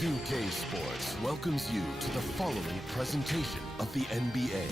2K Sports welcomes you to the following presentation of the NBA.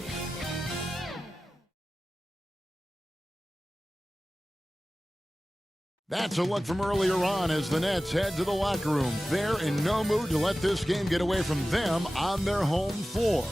That's a look from earlier on as the Nets head to the locker room. They're in no mood to let this game get away from them on their home floor.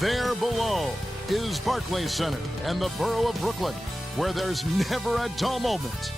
There below is Barclays Center and the borough of Brooklyn, where there's never a dull moment.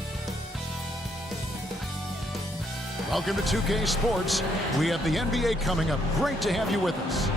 Welcome to 2K Sports. We have the NBA coming up. Great to have you with us.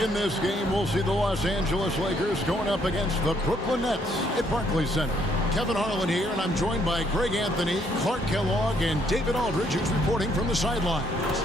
In this game, we'll see the Los Angeles Lakers going up against the Brooklyn Nets at Barclays Center. Kevin Harlan here, and I'm joined by Greg Anthony, Clark Kellogg, and David Aldridge, who's reporting from the sidelines.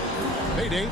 Hey, Dave.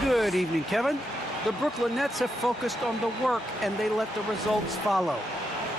Good evening, Kevin. The Brooklyn Nets have focused on the work, and they let the results follow.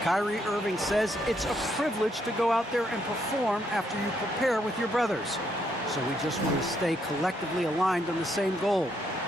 Kyrie Irving says it's a privilege to go out there and perform after you prepare with your brothers. So we just want to stay collectively aligned on the same goal.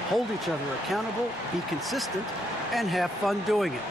Hold each other accountable, be consistent, and have fun doing it.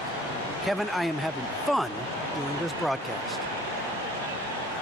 Kevin, I am having fun doing this broadcast.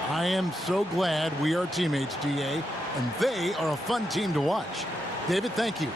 I am so glad we are teammates, DA, and they are a fun team to watch. David, thank you.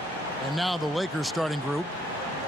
And now the Lakers starting group.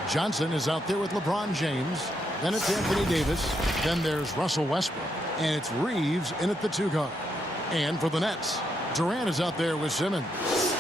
Johnson is out there with LeBron James. Then it's Anthony Davis. Then there's Russell Westbrook. And it's Reeves in at the 2 guard. And for the Nets, Durant is out there with Simmons.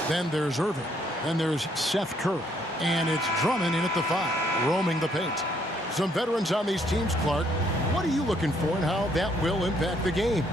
Then there's Irving. Then there's Seth Curry. And it's Drummond in at the 5, roaming the paint. Some veterans on these teams, Clark. What are you looking for and how that will impact the game?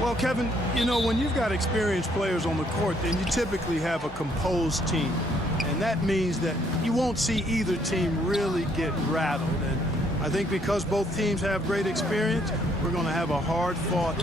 Well, Kevin, you know, when you've got experienced players on the court, then you typically have a composed team. And that means that you won't see either team really get rattled. And I think because both teams have great experience, we're going to have a hard-fought,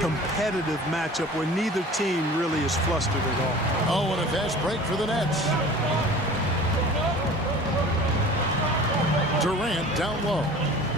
competitive matchup where neither team really is flustered at all. Oh, and a fast break for the Nets. Durant down low.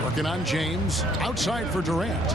Working on James. Outside for Durant.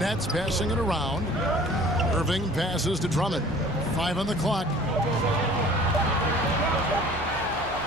Nets passing it around. Irving passes to Drummond. 5 on the clock.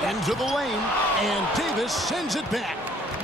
Into the lane, and Davis sends it back.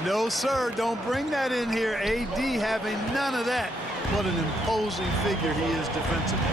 No, sir, don't bring that in here. AD having none of that. What an imposing figure he is defensively.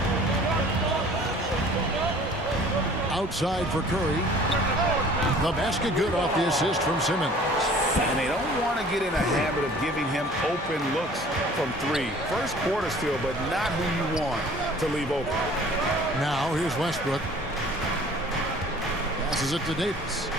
Outside for Curry. The basket good off the assist from Simmons. And they don't want to get in a habit of giving him open looks from 3. First quarter still, but not who you want to leave open. Now here's Westbrook. Passes it to Davis.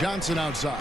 Johnson outside.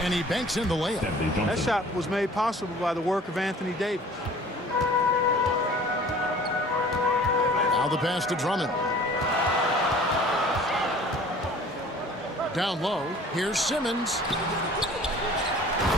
And he banks in the layup. That shot was made possible by the work of Anthony Davis. Now the pass to Drummond. Down low, here's Simmons.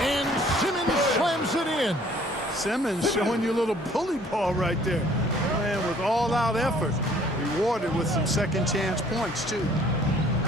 And Simmons slams it in. Simmons showing you a little bully ball right there. Man, with all-out effort, rewarded with some second-chance points, too.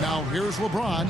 Now here's LeBron.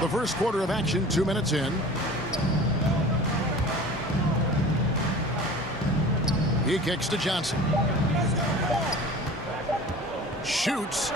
The first quarter of action, 2 minutes in. He kicks to Johnson. Shoots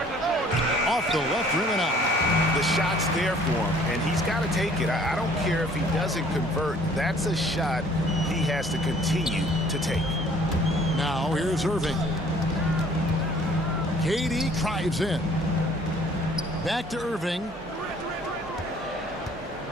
off the left rim and out. The shot's there for him, and he's got to take it. I don't care if he doesn't convert. That's a shot he has to continue to take. Now here's Irving. KD drives in. Back to Irving.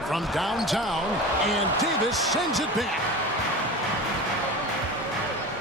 From downtown, and Davis sends it back.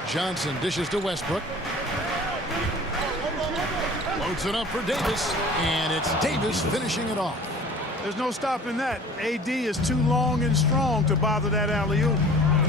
Johnson dishes to Westbrook. Loads it up for Davis, and it's Davis finishing it off. There's no stopping that. AD is too long and strong to bother that alley-oop.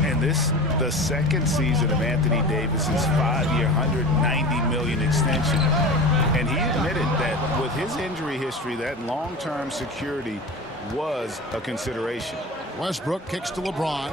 And this, the second season of Anthony Davis's 5-year, $190 million extension. And he admitted that with his injury history, that long-term security was a consideration. Westbrook kicks to LeBron.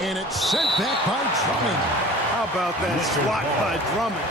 And it's sent back by Drummond. How about that swat by Drummond,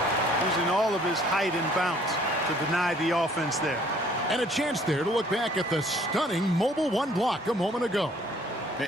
using all of his height and bounce to deny the offense there. And a chance there to look back at the stunning Mobile One block a moment ago.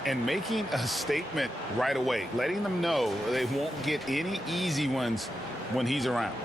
And making a statement right away, letting them know they won't get any easy ones when he's around.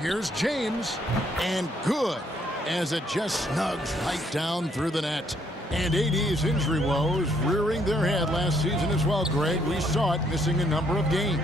Here's James, and good, as it just snugs right down through the net. And AD's injury woes rearing their head last season as well, Greg. We saw it missing a number of games.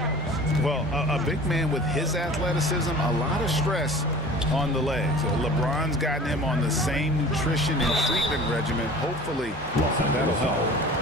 Well, a big man with his athleticism, a lot of stress on the legs. LeBron's gotten him on the same nutrition and treatment regimen. Hopefully, that'll help.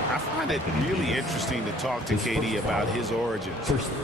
I find it really interesting to talk to KD about his origins.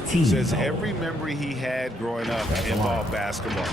Says every memory he had growing up involved basketball.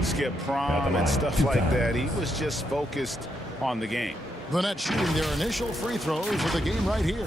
Skip prom and stuff like that. He was just focused on the game. The Nets shooting their initial free throws of the game right here.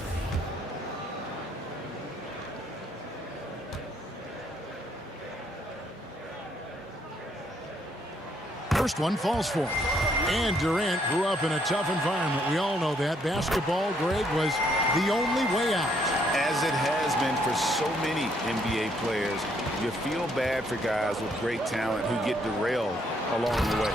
First one falls for him. And Durant grew up in a tough environment. We all know that. Basketball, Greg, was the only way out. As it has been for so many NBA players, you feel bad for guys with great talent who get derailed along the way.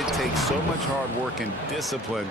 It takes so much hard work and discipline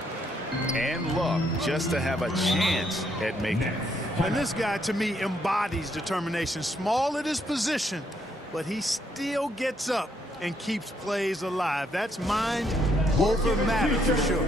and luck just to have a chance at making it. And this guy, to me, embodies determination. Small at his position, but he still gets up and keeps plays alive. That's mind over matter for sure.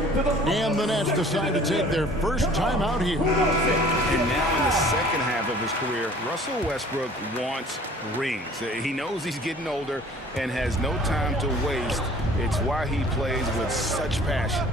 And the Nets decide to take their first time out here. And now in the second half of his career, Russell Westbrook wants rings. He knows he's getting older and has no time to waste. It's why he plays with such passion.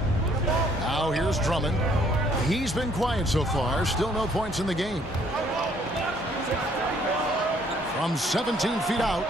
Now here's Drummond. He's been quiet so far. Still no points in the game. From 17 feet out,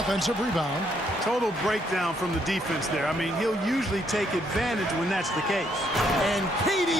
offensive rebound. Total breakdown from the defense there. I mean, he'll usually take advantage when that's the case. And KD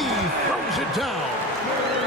throws it down.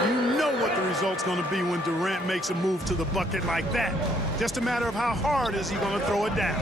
You know what the result's going to be when Durant makes a move to the bucket like that. Just a matter of how hard is he going to throw it down.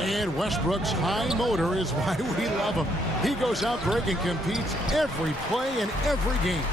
And Westbrook's high motor is why we love him. He goes out, Greg, and competes every play in every game.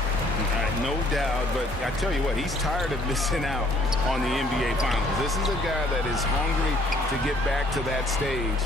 No doubt, but I tell you what, he's tired of missing out on the NBA Finals. This is a guy that is hungry to get back to that stage.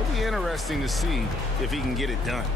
It'll be interesting to see if he can get it done.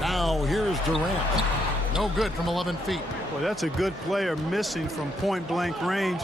Now here's Durant. No good from 11 feet. Well, that's a good player missing from point-blank range.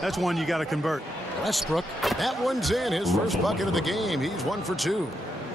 That's one you got to convert. Westbrook, that one's in. His first bucket of the game. He's 1 for 2.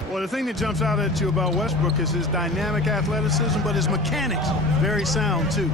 Well, the thing that jumps out at you about Westbrook is his dynamic athleticism, but his mechanics, very sound, too.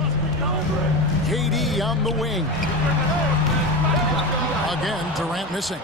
KD on the wing. Again, Durant missing.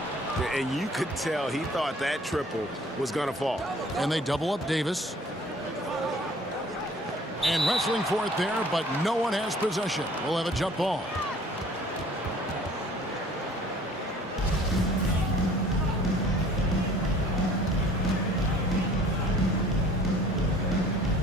And you could tell he thought that triple was going to fall. And they double up Davis. And wrestling for it there, but no one has possession. We'll have a jump ball.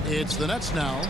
It's the Nets now.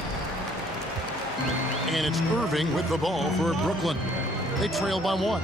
And it's Irving with the ball for Brooklyn. They trail by 1.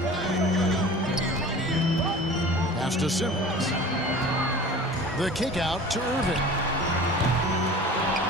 Pass to Simmons. The kick out to Irving.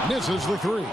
Misses the 3.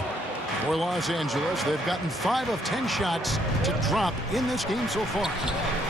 For Los Angeles, they've gotten 5 of 10 shots to drop in this game so far.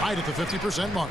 Right at the 50% mark.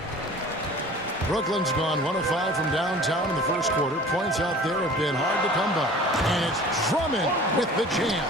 Brooklyn's gone 1 of 5 from downtown in the first quarter. Points out there have been hard to come by. And it's Drummond with the jam.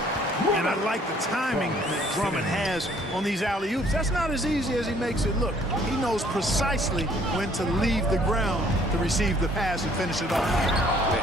And I like the timing that Drummond has on these alley-oops. That's not as easy as he makes it look. He knows precisely when to leave the ground to receive the pass and finish it off.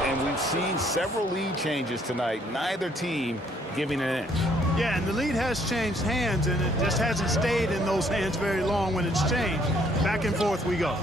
And we've seen several lead changes tonight. Neither team giving an inch. Yeah, and the lead has changed hands, and it just hasn't stayed in those hands very long when it's changed. Back and forth we go.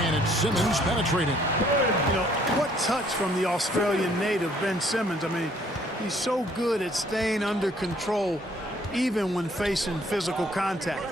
And it's Simmons penetrating. You know, what touch from the Australian native, Ben Simmons. I mean, he's so good at staying under control even when facing physical contact.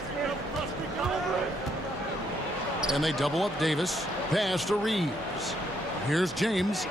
And they double up Davis. Pass to Reeves. Here's James.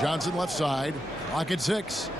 Johnson left side. Clock at 6.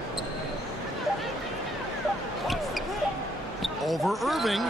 Over Irving.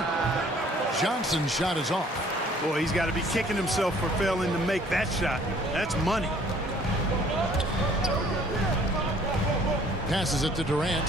Johnson's shot is off. Boy, he's got to be kicking himself for failing to make that shot. That's money. Passes it to Durant.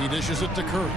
He dishes it to Curry.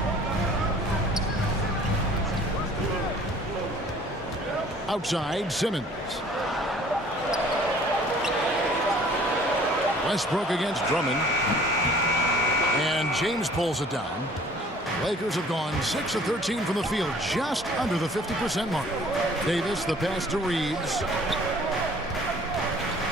Outside, Simmons. Westbrook against Drummond. And James pulls it down. Lakers have gone 6 of 13 from the field, just under the 50% mark. Davis, the pass to Reeves.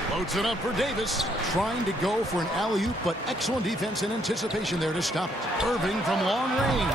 Loads it up for Davis, trying to go for an alley-oop, but excellent defense and anticipation there to stop it. Irving from long range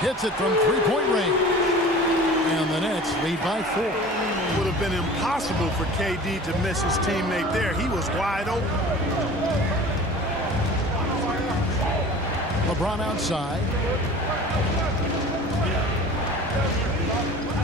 hits it from three-point range. And the Nets lead by 4. It would have been impossible for KD to miss his teammate there. He was wide open. LeBron outside.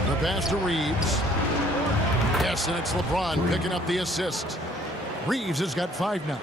The pass to Reeves. Yes, and it's LeBron picking up the assist. Reeves has got 5 now.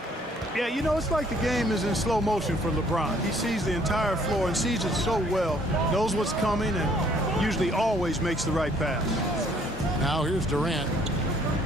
Yeah, you know, it's like the game is in slow motion for LeBron. He sees the entire floor and sees it so well, knows what's coming, and usually always makes the right pass. Now here's Durant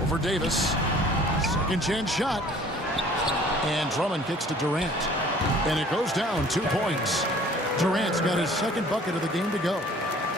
over Davis. Second chance shot. And Drummond kicks to Durant. And it goes down 2 points. Durant's got his second bucket of the game to go.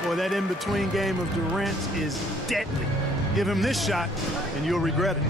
Boy, that in-between game of Durant's is deadly. Give him this shot, and you'll regret it.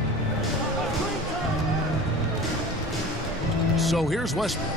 So here's Westbrook.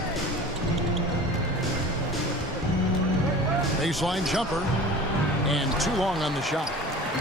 Baseline jumper. And too long on the shot.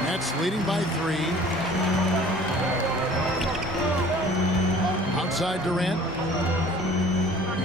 Nets leading by 3. Outside Durant.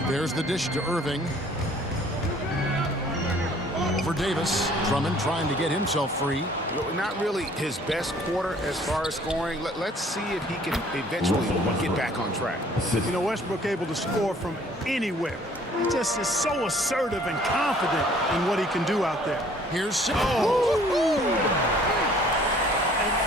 There's the dish to Irving. For Davis. Drummond trying to get himself free. Not really his best quarter as far as scoring. Let's see if he can eventually get back on track. You know, Westbrook able to score from anywhere. He just is so assertive and confident in what he can do out there. Here's Simmons. And,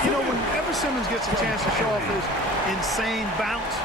you know, whenever Simmons gets a chance to show off his insane bounce,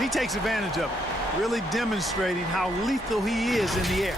he takes advantage of it, really demonstrating how lethal he is in the air.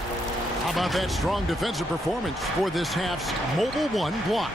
How about that strong defensive performance for this half's Mobile One block?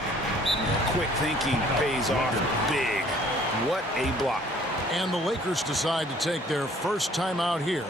Quick thinking pays off big. What a block. And the Lakers decide to take their first time out here.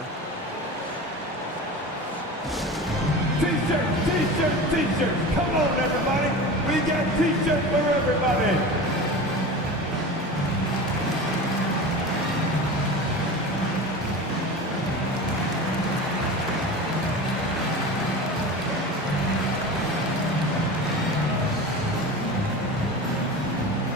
T-shirts, t-shirts, t-shirts. Come on, everybody. We got t-shirts for everybody.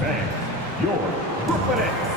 Thanks. Your Brooklyn Nets.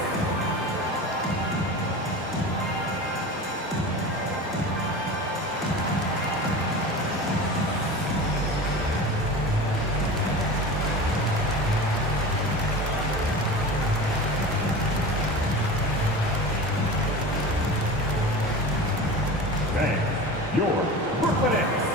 Thanks. Your Brooklyn Nets.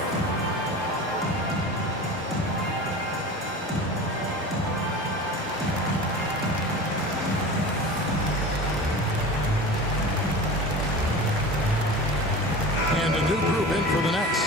And a new group in for the Nets.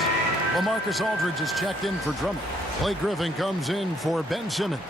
LaMarcus Aldridge is checked in for Drummond. Blake Griffin comes in for Ben Simmons.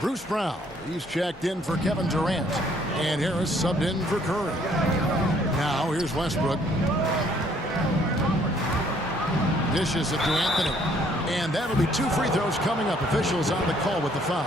Bruce Brown, he's checked in for Kevin Durant. And Harris subbed in for Curry. Now here's Westbrook. Dishes it to Anthony. And that'll be 2 free throws coming up. Officials on the call with the foul.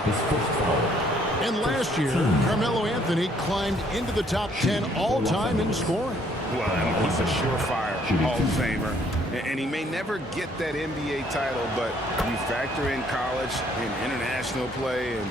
And last year, Carmelo Anthony climbed into the top 10 all-time in scoring. Well, he's a surefire Hall of Famer. And he may never get that NBA title, but you factor in college and international play, and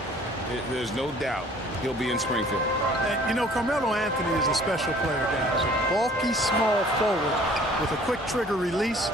there's no doubt he'll be in Springfield. And, you know, Carmelo Anthony is a special player, guys. A bulky, small forward with a quick trigger release,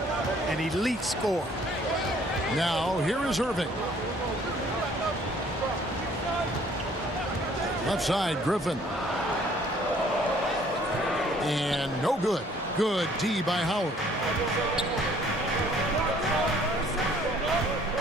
an elite scorer. Now, here is Irving. Left side, Griffin. And no good. Good D by Howard.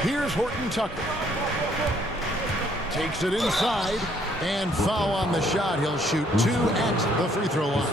Here's Horton Tucker. Takes it inside. And foul on the shot. He'll shoot 2 at the free throw line.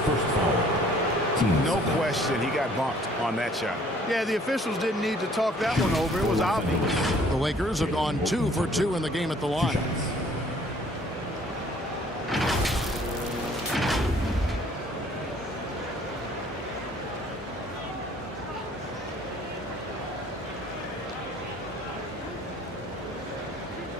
No question, he got bumped on that shot. Yeah, the officials didn't need to talk that one over. It was obvious. The Lakers have gone 2 for 2 in the game at the line.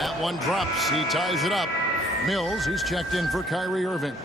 That one drops. He ties it up. Mills, he's checked in for Kyrie Irving.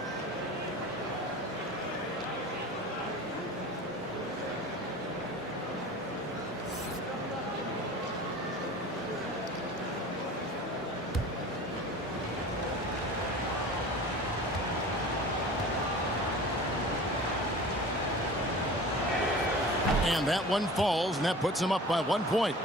And that one falls, and that puts him up by 1 point.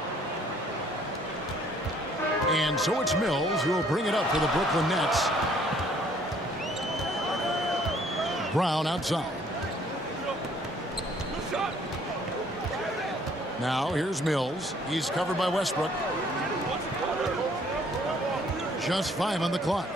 And so it's Mills who will bring it up for the Brooklyn Nets. Brown outside. Now here's Mills. He's covered by Westbrook. Just 5 on the clock.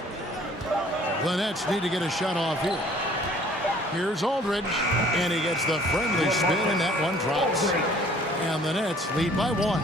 The Nets need to get a shot off here. Here's Aldridge, and he gets the friendly spin, and that one drops. And the Nets lead by 1.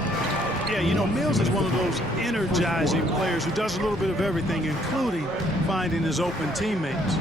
Yeah, you know, Mills is one of those energizing players who does a little bit of everything, including finding his open teammates.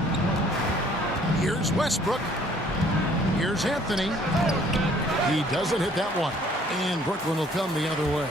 Here's Westbrook. Here's Anthony. He doesn't hit that one. And Brooklyn will come the other way.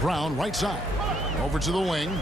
Brown right side. Over to the wing.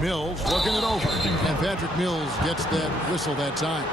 Mills working it over. And Patrick Mills gets that whistle that time.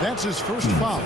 That's his first foul.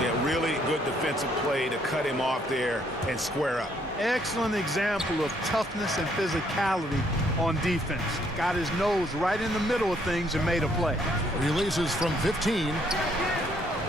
Yeah, really good defensive play to cut him off there and square up. Excellent example of toughness and physicality on defense. Got his nose right in the middle of things and made a play. Releases from 15.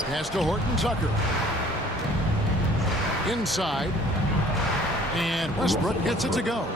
Pass to Horton Tucker. Inside. And Westbrook gets it to go.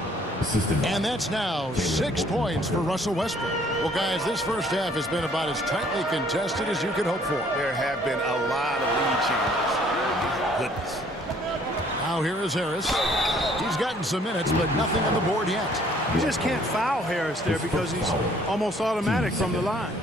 And that's now 6 points for Russell Westbrook. Well, guys, this first half has been about as tightly contested as you could hope for. There have been a lot of lead changes. Goodness. Now here is Harris. He's gotten some minutes, but nothing on the board yet. You just can't foul Harris there because he's almost automatic from the line.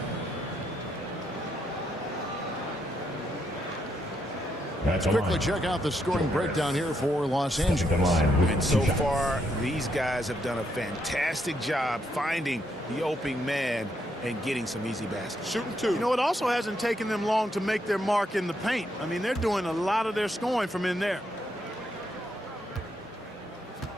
Let's quickly check out the scoring breakdown here for Los Angeles. And so far, these guys have done a fantastic job finding the opening man and getting some easy baskets. Shooting 2. You know, it also hasn't taken them long to make their mark in the paint. I mean, they're doing a lot of their scoring from in there.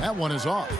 That one is off.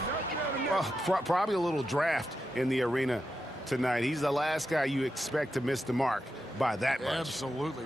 Well, probably a little draft in the arena tonight. He's the last guy you expect to miss the mark by that much. Absolutely.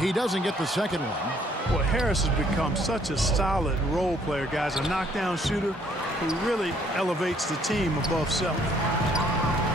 He doesn't get the second one. Well, Harris has become such a solid role player, guys. A knockdown shooter who really elevates the team above self.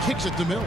Kicks it to Mills.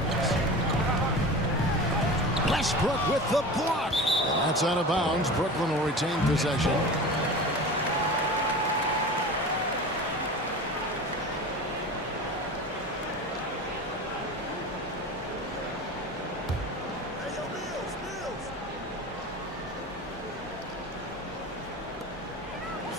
Westbrook with the block. That's out of bounds. Brooklyn will retain possession.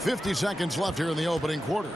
.50 seconds left here in the opening quarter.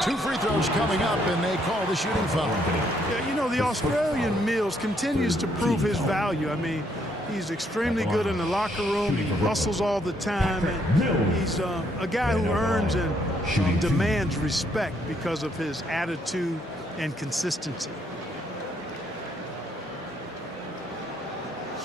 2 free throws coming up, and they call the shooting foul. Yeah, you know, the Australian Mills continues to prove his value. I mean, he's extremely good in the locker room. He hustles all the time. And he's a guy who earns and demands respect because of his attitude and consistency.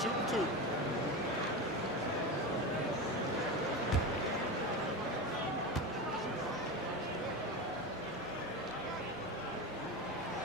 Shooting 2.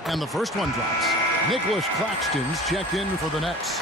And the first one drops. Nicholas Claxton's checked in for the Nets.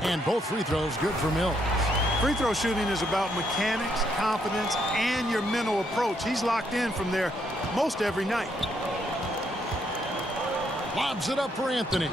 And both free throws good for Mills. Free throw shooting is about mechanics, confidence, and your mental approach. He's locked in from there most every night. Lobs it up for Anthony.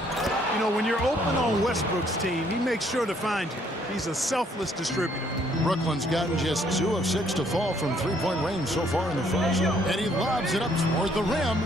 You know, when you're open on Westbrook's team, he makes sure to find you. He's a selfless distributor. Brooklyn's gotten just 2 of 6 to fall from 3-point range so far in the first. And he lobs it up toward the rim.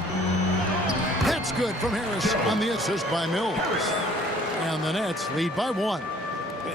That's good from Harris on the assist by Mills. And the Nets lead by 1.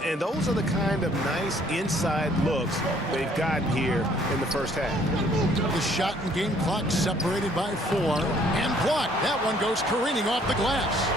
And those are the kind of nice inside looks they've gotten here in the first half. The shot and game clock separated by 4. And blocked. That one goes careening off the glass.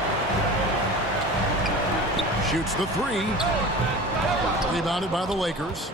Shoots the 3. Rebounded by the Lakers.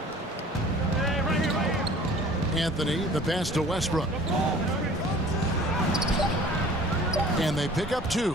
Anthony, the pass to Westbrook. And they pick up 2.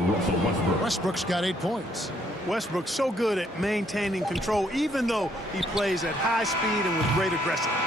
Westbrook's got 8 points. Westbrook's so good at maintaining control, even though he plays at high speed and with great aggressiveness.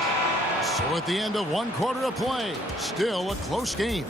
So at the end of 1 quarter of play, still a close game.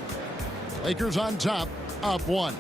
Lakers on top, up 1.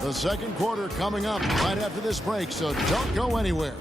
The second quarter coming up right after this break, so don't go anywhere.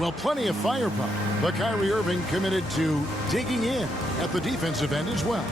Well, plenty of firepower, but Kyrie Irving committed to digging in at the defensive end as well.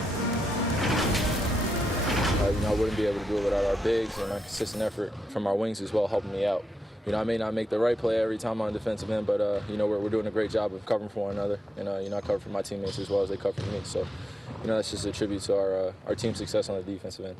I wouldn't be able to do it without our bigs and our consistent effort from our wings as well, helping me out. I may not make the right play every time on the defensive end, but we're doing a great job of covering for one another, and I cover for my teammates as well as they cover for me. So, that's just a tribute to our team's success on the defensive end.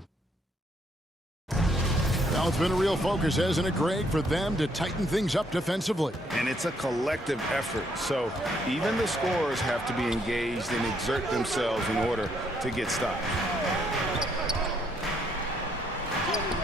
Now it's been a real focus, hasn't it, Greg, for them to tighten things up defensively. And it's a collective effort. So even the scorers have to be engaged and exert themselves in order to get stops.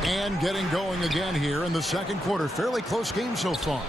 And getting going again here in the second quarter. Fairly close game so far.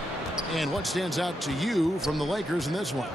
And what stands out to you from the Lakers in this one?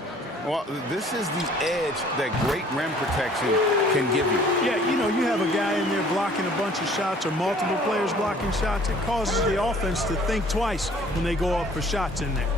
Well, this is the edge that great rim protection can give you. Yeah, you have a guy in there blocking a bunch of shots or multiple players blocking shots. It causes the offense to think twice when they go up for shots in there.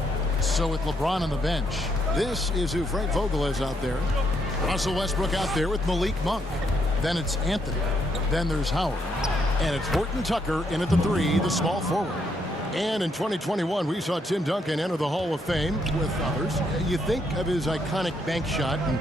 So with LeBron on the bench, this is who Frank Vogel is out there. Russell Westbrook out there with Malik Monk. Then it's Anthony. Then there's Howard. And it's Horton Tucker in at the 3, the small forward. And in 2021, we saw Tim Duncan enter the Hall of Fame with others. You think of his iconic bank shot. And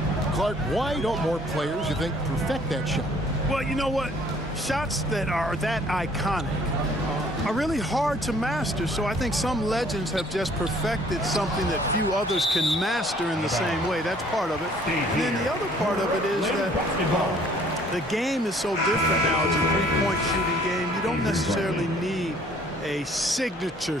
Clark, why don't more players, you think, perfect that shot? Well, you know what? Shots that are that iconic are really hard to master. So I think some legends have just perfected something that few others can master in the same way. That's part of it. And then the other part of it is that the game is so different now. It's a three-point shooting game. You don't necessarily need a signature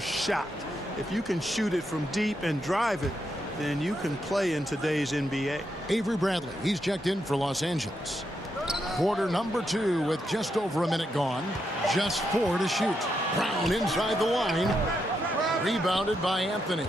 shot. If you can shoot it from deep and drive it, then you can play in today's NBA. Avery Bradley, he's checked in for Los Angeles. Quarter number 2 with just over a minute gone. Just 4 to shoot. Brown inside the line. Rebounded by Anthony.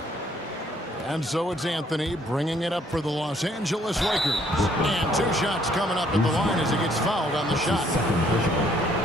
And so it's Anthony bringing it up for the Los Angeles Lakers. And 2 shots coming up at the line as he gets fouled on the shot.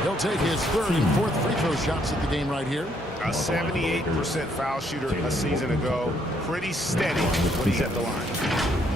He'll take his 3rd and 4th free throw shots at the game right here. A 78% foul shooter a season ago. Pretty steady when he's at the line.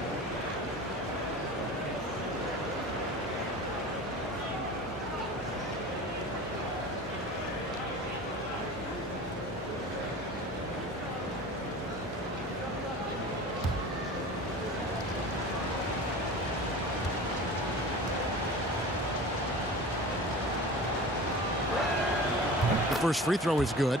First free throw is good.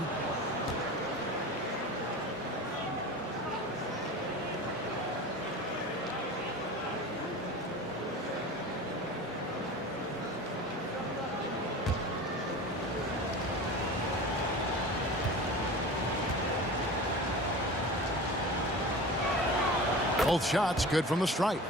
Both shots good from the stripe.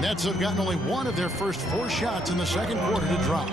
Nets have gotten only 1 of their first 4 shots in the second quarter to drop.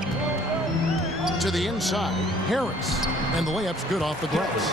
To the inside, Harris. And the layup's good off the glass.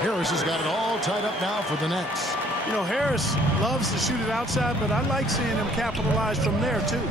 Harris has got it all tied up now for the Nets. Harris loves to shoot it outside, but I like seeing him capitalize from there, too.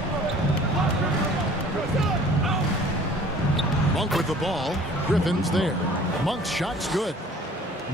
Monk with the ball. Griffin's there. Monk's shot's good.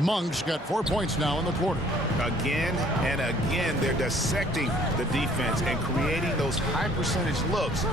Monk's got 4 points now in the quarter. Again and again, they're dissecting the defense and creating those high percentage looks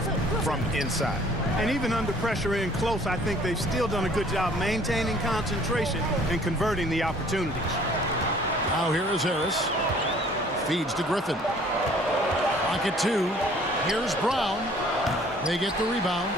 from inside. And even under pressure in close, I think they've still done a good job maintaining concentration and converting the opportunities. Now here is Harris. Feeds to Griffin. Pocket 2. Here's Brown. They get the rebound.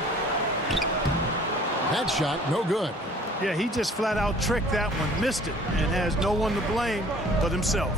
That shot, no good. Yeah, he just flat out tricked that one, missed it, and has no one to blame but himself.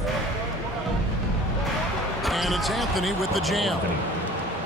And it's Anthony with the jam.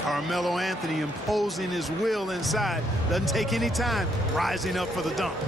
Carmelo Anthony imposing his will inside. Doesn't take any time rising up for the dunk.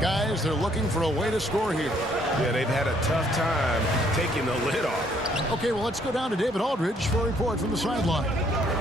Guys, they're looking for a way to score here. Yeah, they've had a tough time taking the lid off. Okay, well, let's go down to David Aldridge for a report from the sideline.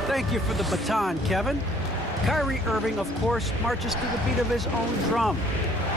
Thank you for the baton, Kevin. Kyrie Irving, of course, marches to the beat of his own drum.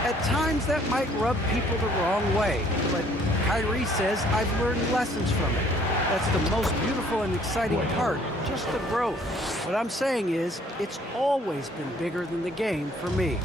At times, that might rub people the wrong way, but Kyrie says, I've learned lessons from it. That's the most beautiful and exciting part, just the growth. What I'm saying is, it's always been bigger than the game for me.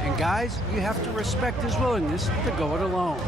And guys, you have to respect his willingness to go it alone.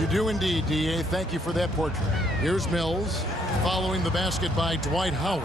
You do indeed, D.A. Thank you for that portrait. Here's Mills, following the basket by Dwight Howard.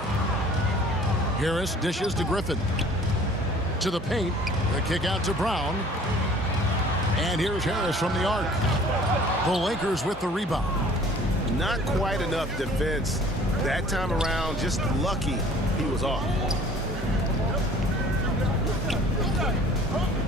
Harris dishes to Griffin. To the paint, the kick out to Brown. And here's Harris from the arc. The Lakers with the rebound. Not quite enough defense that time around. Just lucky he was off.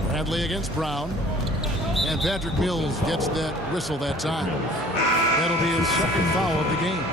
Bradley against Brown. And Patrick Mills gets that whistle that time. That'll be his second foul of the game.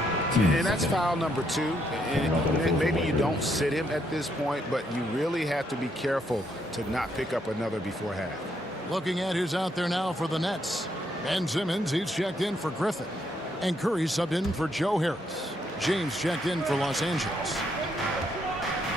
And that's foul number 2. And maybe you don't sit him at this point, but you really have to be careful to not pick up another before half. Looking at who's out there now for the Nets. Ben Simmons, he's checked in for Griffin. And Curry subbed in for Joe Harris. James checked in for Los Angeles.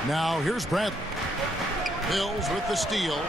Now here's Bradley. Mills with the steal.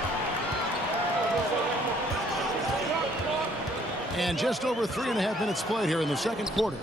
And just over 3.5 minutes played here in the second quarter.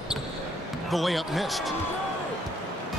The layup missed.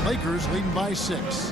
Lakers leading by 6.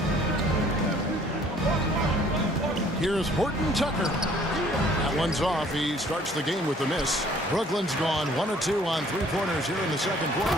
Here's Horton Tucker. That one's off. He starts the game with a miss. Brooklyn's gone 1 of 2 on 3-pointers here in the second quarter.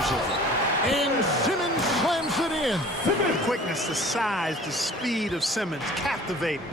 And Simmons slams it in. The quickness, the size, the speed of Simmons, captivating,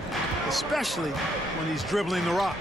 especially when he's dribbling the rock.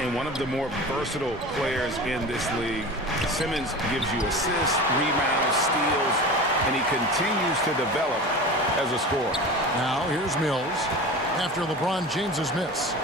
And one of the more versatile players in this league. Simmons gives you assists, rebounds, steals, and he continues to develop as a scorer. Now here's Mills after LeBron James's miss.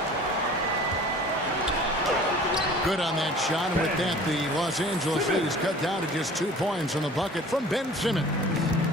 Good on that shot, and with that, the Los Angeles lead is cut down to just 2 points on the bucket from Ben Simmons.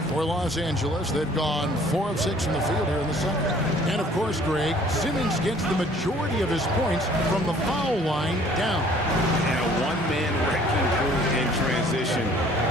For Los Angeles, they've gone 4 of 6 from the field here in the second. And of course, Greg, Simmons gets the majority of his points from the foul line down. And a one-man wrecking crew in transition.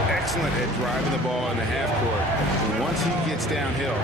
Excellent at driving the ball in the half court. And once he gets downhill,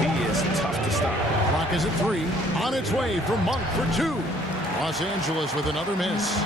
he is tough to stop. Clock is at 3. On its way from Monk for 2. Los Angeles with another miss.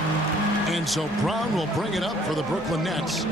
And so Brown will bring it up for the Brooklyn Nets.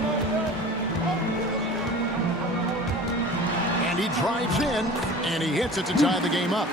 And he drives in, and he hits it to tie the game up.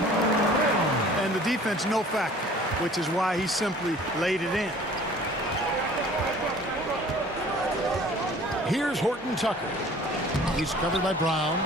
And the defense no factor, which is why he simply laid it in. Here's Horton Tucker. He's covered by Brown.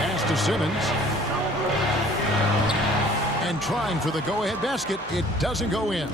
Pass to Simmons. And trying for the go-ahead basket. It doesn't go in.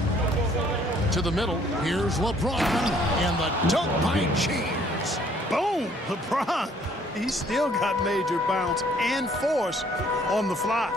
To the middle. Here's LeBron. And the dunk by James. Boom! LeBron. He's still got major bounce and force on the fly.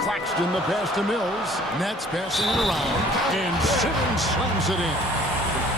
Claxton the pass to Mills. Nets passing it around. And Simmons slams it in.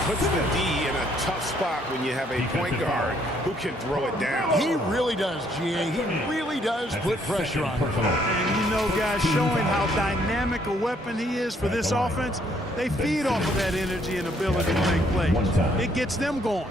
Puts the D in a tough spot when you have a point guard who can throw it down. He really does, G.A. He really does put pressure on him. And you know, guys, showing how dynamic a weapon he is for this offense, they feed off of that energy and ability to make plays. It gets them going.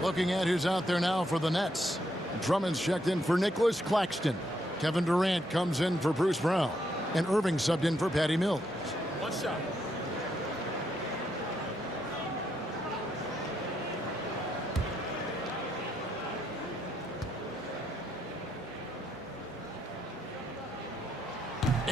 Looking at who's out there now for the Nets. Drummond's checked in for Nicholas Claxton. Kevin Durant comes in for Bruce Brown. And Irving subbed in for Patty Mills. One shot.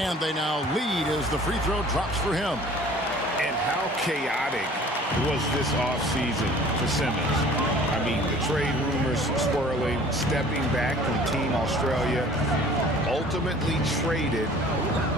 And they now lead as the free throw drops for him. And how chaotic was this offseason for Simmons? I mean, the trade rumors swirling, stepping back from Team Australia, ultimately traded.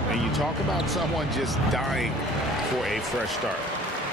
And you talk about someone just dying for a fresh start.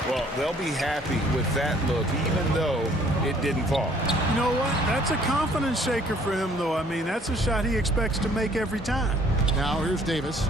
Well, they'll be happy with that look, even though it didn't fall. You know what? That's a confidence shaker for him, though. I mean, that's a shot he expects to make every time. Now here's Davis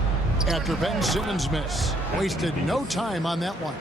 after Ben Simmons' miss. Wasted no time on that one.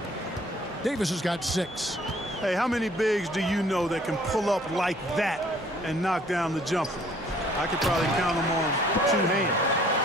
Davis has got 6. Hey, how many bigs do you know that can pull up like that and knock down the jumper? I could probably count them on 2 hands.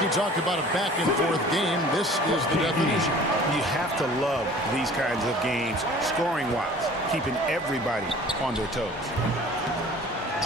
He talked about a back-and-forth game. This is the definition. You have to love these kinds of games, scoring-wise, keeping everybody on their toes.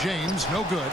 James, no good.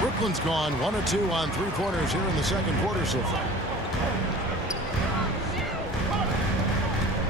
Brooklyn's gone 1 of 2 on 3-pointers here in the second quarter so far.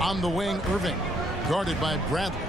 On the wing, Irving, guarded by Bradley.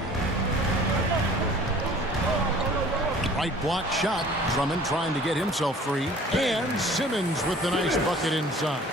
Right block shot. Drummond trying to get himself free. And Simmons with the nice bucket inside.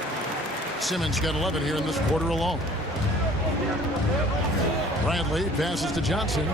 Simmons got 11 here in this quarter alone. Bradley passes to Johnson.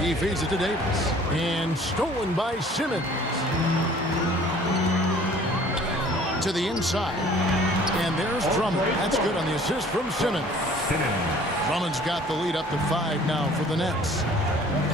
He feeds it to Davis. And stolen by Simmons. To the inside. And there's Drummond. That's good on the assist from Simmons. Drummond's got the lead up to 5 now for the Nets.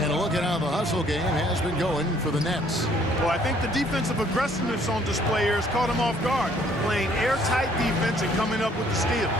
And a look at how the hustle game has been going for the Nets. Well, I think the defensive aggressiveness on display here has caught him off guard, playing airtight defense and coming up with the steal.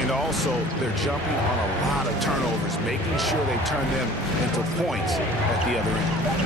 And also, they're jumping on a lot of turnovers, making sure they turn them into points at the other end.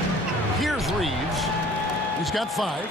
Here's Reeves. He's got 5.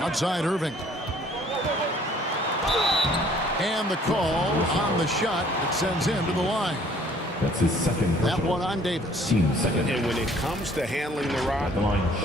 Outside Irving. And the call on the shot that sends him to the line. That's his second. That one on Davis. Team second. And when it comes to handling the rock,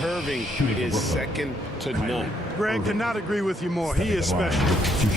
Irving is second to none. Greg, cannot agree with you more. He is special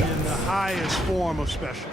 in the highest form of special.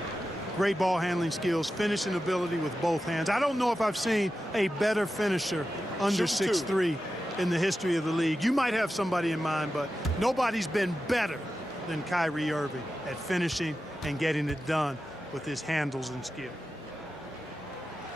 Great ball handling skills, finishing ability with both hands. I don't know if I've seen a better finisher under 6'3" in the history of the league. You might have somebody in mind, but nobody's been better than Kyrie Irving at finishing and getting it done with his handles and skill.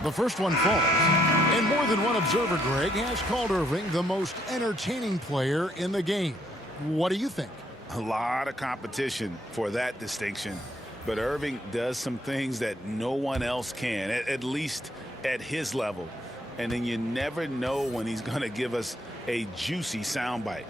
The first one falls. And more than one observer, Greg, has called Irving the most entertaining player in the game. What do you think? A lot of competition for that distinction. But Irving does some things that no one else can, at least at his level. And then you never know when he's going to give us a juicy soundbite.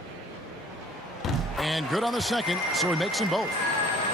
And good on the second, so he makes them both.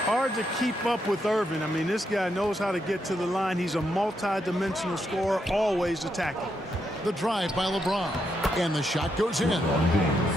Hard to keep up with Irving. I mean, this guy knows how to get to the line. He's a multi-dimensional scorer, always attacking. The drive by LeBron. And the shot goes in.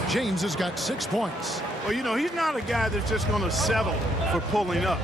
James has got 6 points. Well, you know, he's not a guy that's just going to settle for pulling up.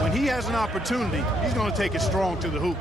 When he has an opportunity, he's going to take it strong to the hoop.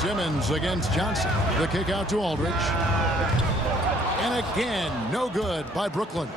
Simmons against Johnson. The kick out to Aldridge. And again, no good by Brooklyn.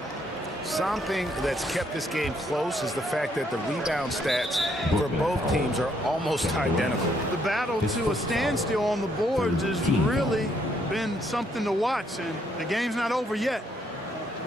Something that's kept this game close is the fact that the rebound stats for both teams are almost identical. The battle to a standstill on the boards has really been something to watch, and the game's not over yet.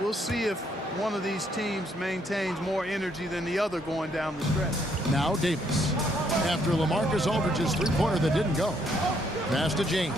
We'll see if one of these teams maintains more energy than the other going down the stretch. Now Davis. After LaMarcus Aldridge's three-pointer that didn't go. Pass to James.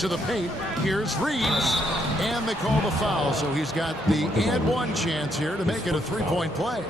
To the paint. Here's Reeves. And they call the foul, so he's got the and one chance here to make it a three-point play.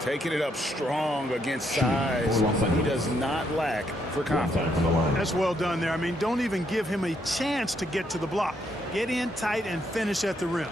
Taking it up strong against size. He does not lack for confidence. That's well done there. I mean, don't even give him a chance to get to the block. Get in tight and finish at the rim.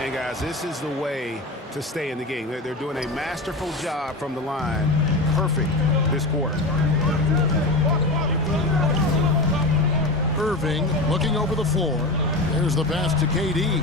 And guys, this is the way to stay in the game. They're doing a masterful job from the line. Perfect this quarter. Irving looking over the floor. There's the pass to KD.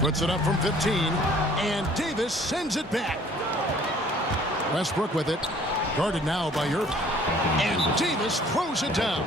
Puts it up from 15. And Davis sends it back. Westbrook with it. Guarded now by Irving. And Davis throws it down.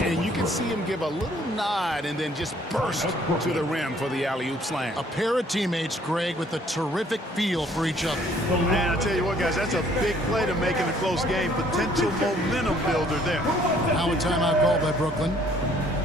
And you can see him give a little nod and then just burst to the rim for the alley-oop slam. A pair of teammates, Greg, with a terrific feel for each other. Man, I tell you what, guys, that's a big play to make in a close game. Potential momentum builder there. Now a timeout called by Brooklyn.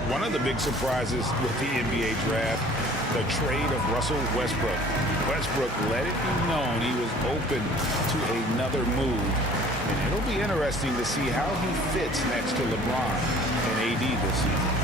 One of the big surprises with the NBA draft, the trade of Russell Westbrook. Westbrook let it be known he was open to another move. And it'll be interesting to see how he fits next to LeBron and AD this season.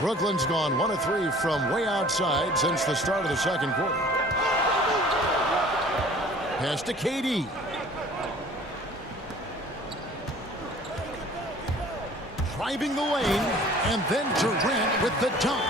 Brooklyn's gone 1 of 3 from way outside since the start of the second quarter. Pass to KD. Driving the lane, and then Durant with the dunk.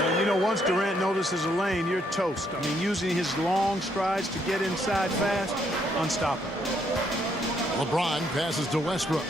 And you know, once Durant notices a lane, you're toast. I mean, using his long strides to get inside fast, unstoppable. LeBron passes to Westbrook.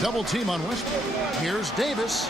Double team on Westbrook. Here's Davis.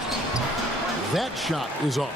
That shot is off.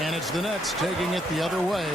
And it's the Nets taking it the other way.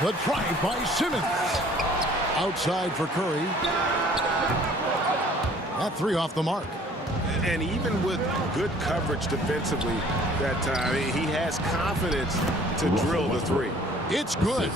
The drive by Simmons. Outside for Curry. That three off the mark. And even with good coverage defensively that time, he has confidence to drill the three. It's good.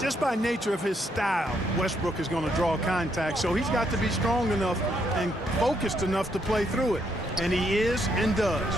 Just by nature of his style, Westbrook is going to draw contact, so he's got to be strong enough and focused enough to play through it. And he is and does.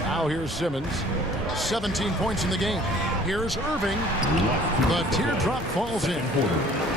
Now here's Simmons. 17 points in the game. Here's Irving. The teardrop falls in.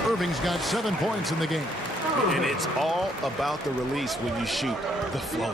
Irving's got 7 points in the game. And it's all about the release when you shoot the flow.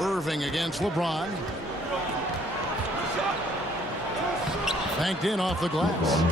Irving against LeBron. Banked in off the glass.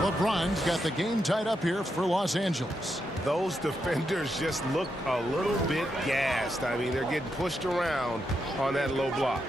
LeBron's got the game tied up here for Los Angeles. Those defenders just look a little bit gassed. I mean, they're getting pushed around on that low block.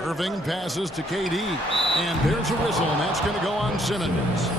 Irving passes to KD. And there's a whistle, and that's going to go on Simmons.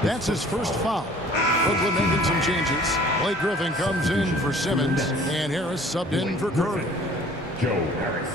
That's his first foul. Brooklyn making some changes. Blake Griffin comes in for Simmons, and Harris subbed in for Curry. Joe Harris.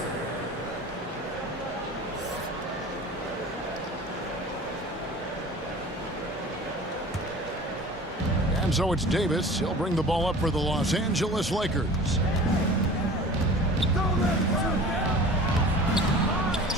And so it's Davis. He'll bring the ball up for the Los Angeles Lakers.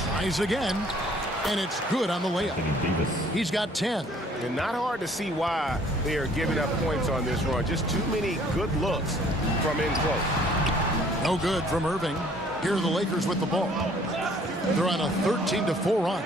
Tries again, and it's good on the layup. He's got 10. And not hard to see why they are giving up points on this run. Just too many good looks from in close. No good from Irving. Here are the Lakers with the ball. They're on a 13-4 run.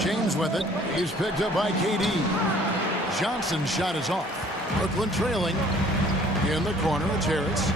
James with it. He's picked up by KD. Johnson's shot is off. Brooklyn trailing. In the corner, it's Harris.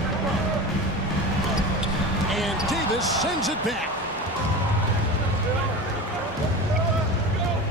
And Davis sends it back.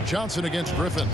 Johnson against Griffin.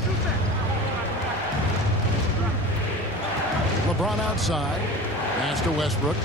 LeBron outside. Pass to Westbrook.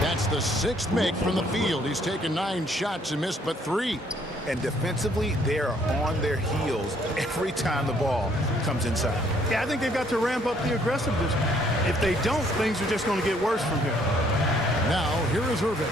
That's the 6th make from the field. He's taken 9 shots and missed but 3. And defensively, they are on their heels every time the ball comes inside. Yeah, I think they've got to ramp up the aggressiveness. If they don't, things are just going to get worse from here. Now, here is Irving.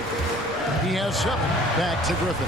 He has 7. Back to Griffin.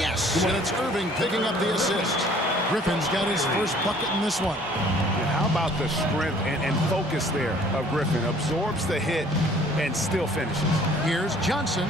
Yes, and it's Irving picking up the assist. Griffin's got his first bucket in this one. How about the strength and focus there of Griffin? Absorbs the hit and still finishes. Here's Johnson.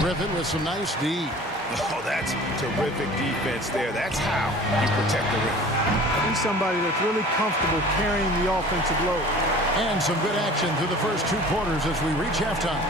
Griffin with some nice D. Oh, that's terrific defense there. That's how you protect the rim. He's somebody that's really comfortable carrying the offensive load. And some good action through the first 2 quarters as we reach halftime.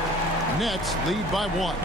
Nets lead by 1.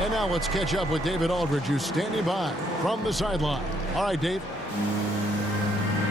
And now let's catch up with David Aldridge, who's standing by from the sideline. All right, Dave.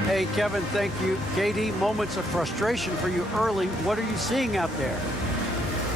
Hey, Kevin, thank you. KD, moments of frustration for you early. What are you seeing out there?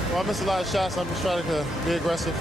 Well, I missed a lot of shots. I'm just trying to be aggressive.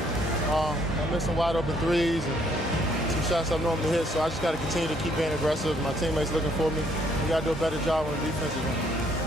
I missed some wide open threes and some shots I normally hit, so I just got to continue to keep being aggressive. My teammates looking for me. We got to do a better job on the defensive end.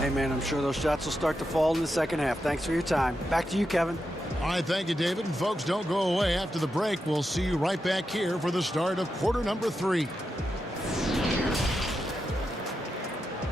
Hey, man, I'm sure those shots will start to fall in the second half. Thanks for your time. Back to you, Kevin. All right, thank you, David. And folks, don't go away. After the break, we'll see you right back here for the start of quarter number 3.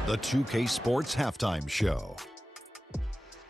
The 2K Sports Halftime Show.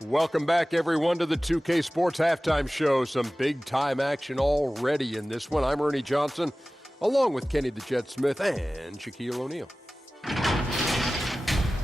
Welcome back, everyone, to the 2K Sports Halftime Show. Some big-time action already in this one. I'm Ernie Johnson, along with Kenny the Jet Smith and Shaquille O'Neal.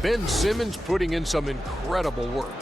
Ben Simmons putting in some incredible work.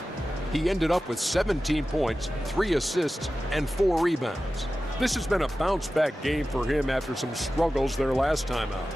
He ended up with 17 points, 3 assists, and 4 rebounds. This has been a bounce-back game for him after some struggles their last time out.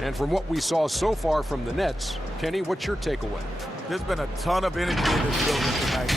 And from what we saw so far from the Nets, Kenny, what's your takeaway? There's been a ton of energy in this building tonight.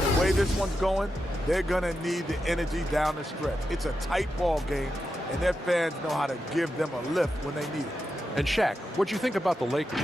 The way this one's going, they're going to need the energy down the stretch. It's a tight ball game, and their fans know how to give them a lift when they need it. And Shaq, what'd you think about the Lakers?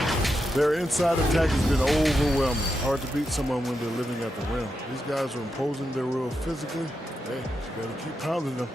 Their inside attack has been overwhelming. Hard to beat someone when they're living at the rim. These guys are imposing their will physically. Hey, you got to keep pounding them.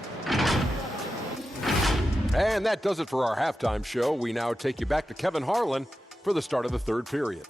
And that does it for our halftime show. We now take you back to Kevin Harlan for the start of the third period.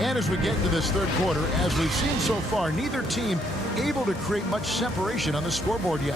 And as we get into this third quarter, as we've seen so far, neither team able to create much separation on the scoreboard yet.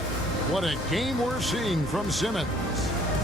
What a game we're seeing from Simmons.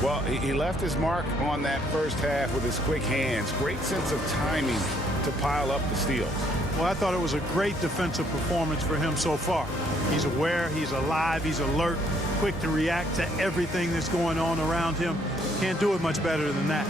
Well, he left his mark on that first half with his quick hands. Great sense of timing to pile up the steals. Well, I thought it was a great defensive performance for him so far. He's aware, he's alive, he's alert, quick to react to everything that's going on around him. Can't do it much better than that.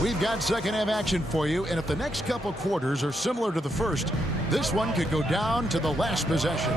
We've got second half action for you, and if the next couple quarters are similar to the first, this one could go down to the last possession.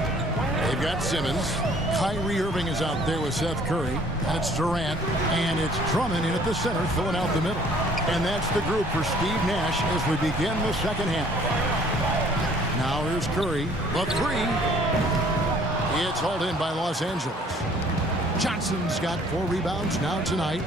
They've got Simmons. Kyrie Irving is out there with Seth Curry, and it's Durant, and it's Drummond in at the center, filling out the middle. And that's the group for Steve Nash as we begin the second half. Now here's Curry, the three. It's hauled in by Los Angeles. Johnson's got 4 rebounds now tonight.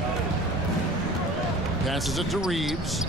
Passes it to Reeves.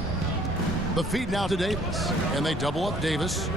The feed now to Davis. And they double up Davis.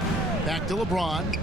Back to LeBron.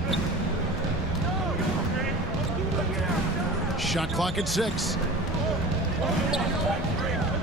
Shot clock at 6.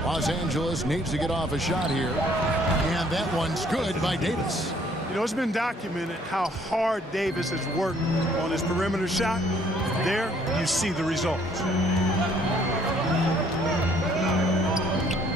Los Angeles needs to get off a shot here. And that one's good by Davis. You know, it's been documented how hard Davis has worked on his perimeter shot. There, you see the results.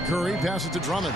Curry passes to Drummond.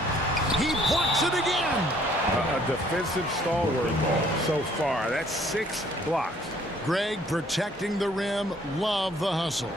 He blocks it again. A defensive stalwart so far. That's 6 blocks. Greg protecting the rim. Love the hustle.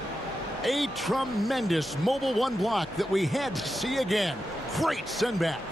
A tremendous mobile 1 block that we had to see again. Great send back.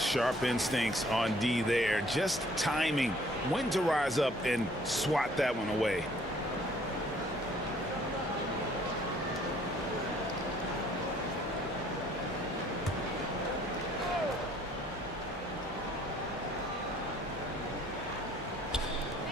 Sharp instincts on D there. Just timing. When to rise up and swat that one away.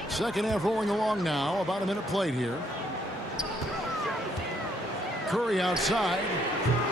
Second half rolling along now. About a minute played here. Curry outside.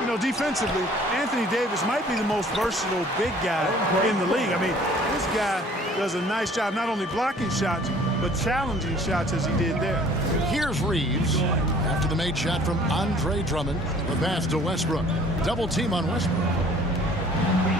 You know, defensively, Anthony Davis might be the most versatile big guy in the league. I mean, this guy does a nice job not only blocking shots, but challenging shots as he did there. Here's Reeves. After the made shot from Andre Drummond. The pass to Westbrook. Double team on Westbrook.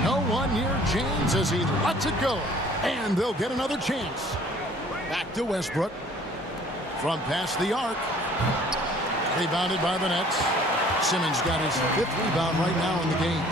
No one near James as he lets it go. And they'll get another chance. Back to Westbrook. From past the arc. Rebounded by the Nets. Simmons got his 5th rebound right now in the game.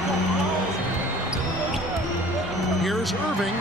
Here's Irving.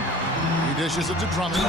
He dishes it to Drummond.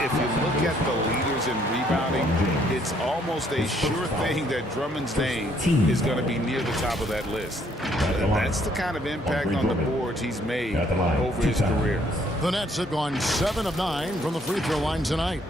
If you look at the leaders in rebounding, it's almost a sure thing that Drummond's name is going to be near the top of that list. That's the kind of impact on the boards he's made over his career. The Nets have gone 7 of 9 from the free throw line tonight.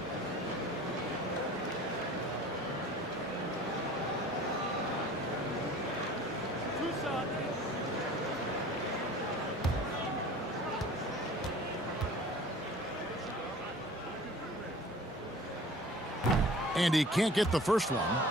And he can't get the first one.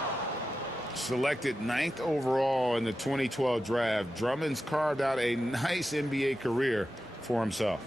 Selected 9th overall in the 2012 draft, Drummond's carved out a nice NBA career for himself.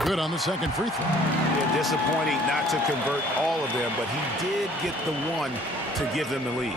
Good on the second free throw. Yeah, disappointing not to convert all of them, but he did get the one to give them the lead.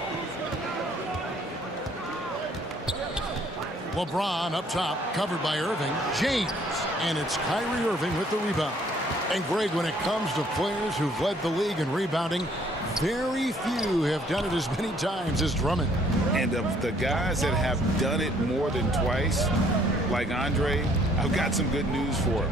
LeBron up top, covered by Irving. James, and it's Kyrie Irving with the rebound. And Greg, when it comes to players who've led the league in rebounding, very few have done it as many times as Drummond. And of the guys that have done it more than twice, like Andre, I've got some good news for him.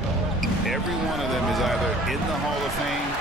Every one of them is either in the Hall of Fame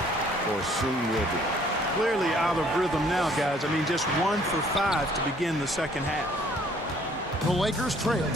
or soon will be. Clearly out of rhythm now, guys. I mean, just 1 for 5 to begin the second half. The Lakers trail.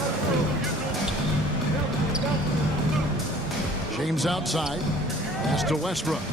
James outside. Pass to Westbrook.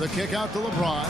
The kick out to LeBron.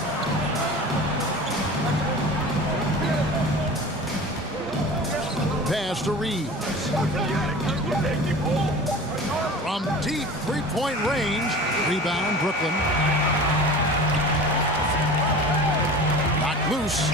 Pass to Reeves. From deep three-point range. Rebound, Brooklyn. Knocked loose.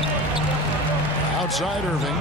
Outside Irving.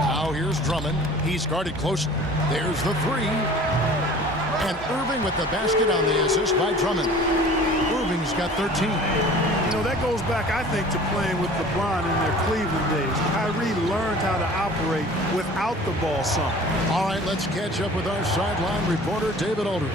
Now here's Drummond. He's guarded closely. There's the three. And Irving with the basket on the assist by Drummond. Irving's got 13. You know, that goes back, I think, to playing with LeBron in their Cleveland days. Kyrie learned how to operate without the ball some. All right, let's catch up with our sideline reporter, David Aldridge.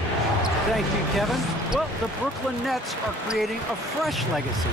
Thank you, Kevin. Well, the Brooklyn Nets are creating a fresh legacy.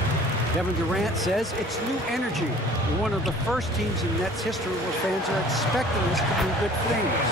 Kevin Durant says it's new energy. We're one of the first teams in Nets history where fans are expecting us to do good things.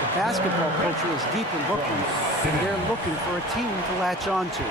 The basketball culture is deep in Brooklyn, and they're looking for a team to latch on to.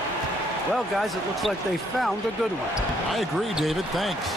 Well, guys, it looks like they found a good one. I agree, David. Thanks.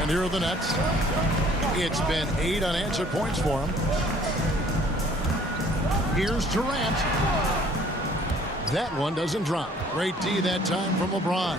And here are the Nets. It's been 8 unanswered points for them. Here's Durant. That one doesn't drop. Great D that time from LeBron.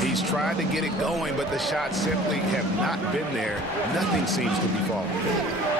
He's tried to get it going, but the shots simply have not been there. Nothing seems to be falling.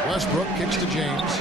Westbrook kicks to James.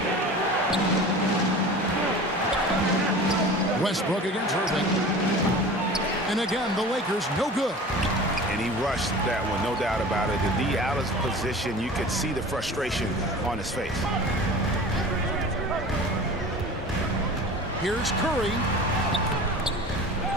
Westbrook against Irving. And again, the Lakers no good. And he rushed that one, no doubt about it. The D out of position, you could see the frustration on his face. Here's Curry.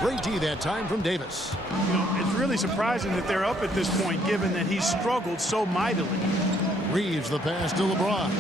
Great D that time from Davis. You know, it's really surprising that they're up at this point, given that he struggled so mightily. Reeves the pass to LeBron.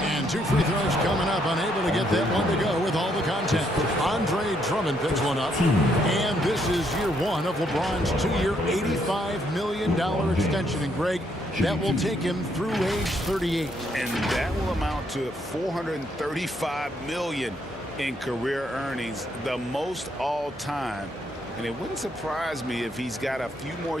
And 2 free throws coming up, unable to get that one to go with all the contact. Andre Drummond picks one up. And this is year 1 of LeBron's 2-year, $85 million extension. And Greg, that will take him through age 38. And that will amount to $435 million in career earnings, the most all time. And it wouldn't surprise me if he's got a few more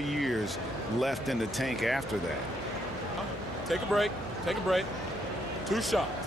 years left in the tank after that. Take a break. Take a break. 2 shots.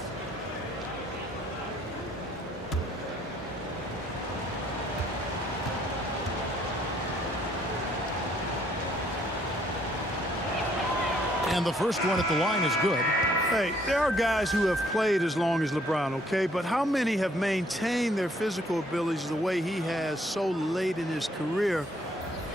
And the first one at the line is good. Hey, there are guys who have played as long as LeBron, okay? But how many have maintained their physical abilities the way he has so late in his career?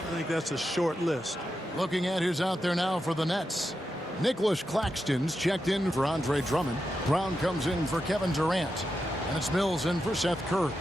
I think that's a short list. Looking at who's out there now for the Nets. Nicholas Claxton's checked in for Andre Drummond. Brown comes in for Kevin Durant. And it's Mills in for Seth Curry.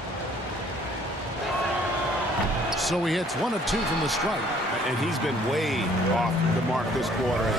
So he hits 1 of 2 from the stripe. And he's been way off the mark this quarter.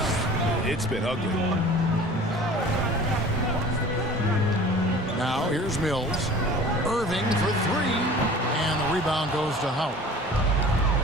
It's been ugly. Now here's Mills. Irving for 3. And the rebound goes to Howard.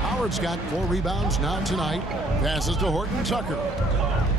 Howard's got 4 rebounds now tonight. Passes to Horton Tucker.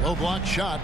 Low block shot.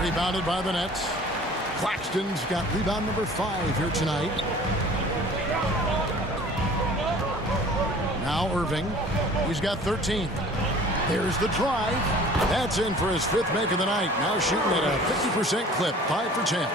Rebounded by the Nets. Claxton's got rebound number 5 here tonight. Now Irving. He's got 13. There's the drive. That's in for his 5th make of the night. Now shooting at a 50% clip. 5 for 10.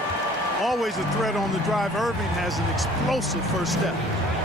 Always a threat on the drive. Irving has an explosive first step.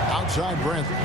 Outside Brantley.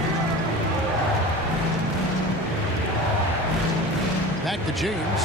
Back to James.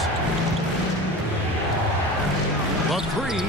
The three.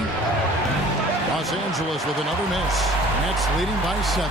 Los Angeles with another miss. Nets leading by 7.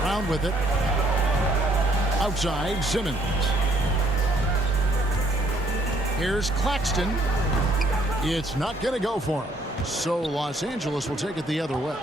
Brown with it. Outside, Simmons. Here's Claxton. It's not going to go for him. So Los Angeles will take it the other way.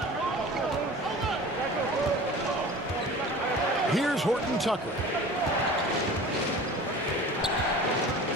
Here's Horton Tucker.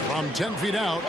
From 10 feet out.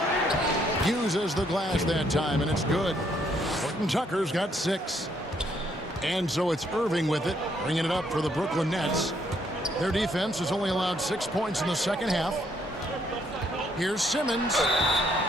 Uses the glass that time, and it's good. Horton Tucker's got 6. And so it's Irving with it, bringing it up for the Brooklyn Nets. Their defense has only allowed 6 points in the second half. Here's Simmons.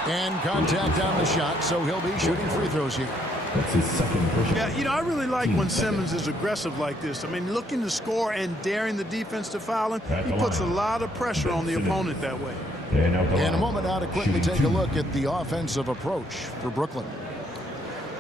And contact on the shot, so he'll be shooting free throws here. That's his second push. Yeah, you know, I really like when Simmons is aggressive like this. I mean, looking to score and daring the defense to foul him, he puts a lot of pressure on the opponent that way. In a moment now to quickly take a look at the offensive approach for Brooklyn.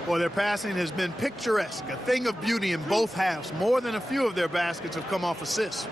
Boy, their passing has been picturesque, a thing of beauty in both halves. More than a few of their baskets have come off assists.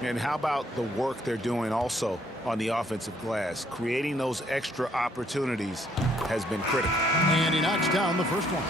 And how about the work they're doing also on the offensive glass? Creating those extra opportunities has been critical. And he knocks down the first one.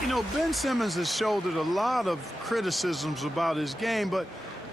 You know, Ben Simmons has shouldered a lot of criticisms about his game, but,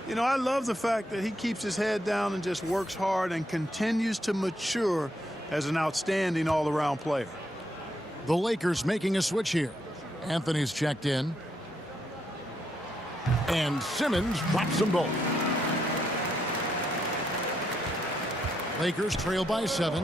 you know, I love the fact that he keeps his head down and just works hard and continues to mature as an outstanding all-around player. The Lakers making a switch here. Anthony's checked in. And Simmons drops them both. Lakers trail by 7.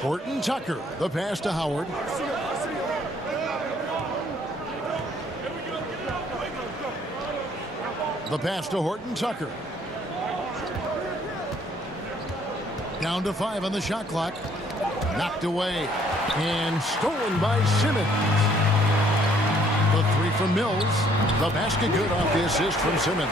Horton Tucker, the pass to Howard. The pass to Horton Tucker. Down to 5 on the shot clock. Knocked away and stolen by Simmons. The 3 from Mills. The basket good off the assist from Simmons.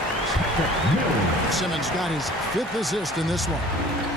Simmons got his 5th assist in this one.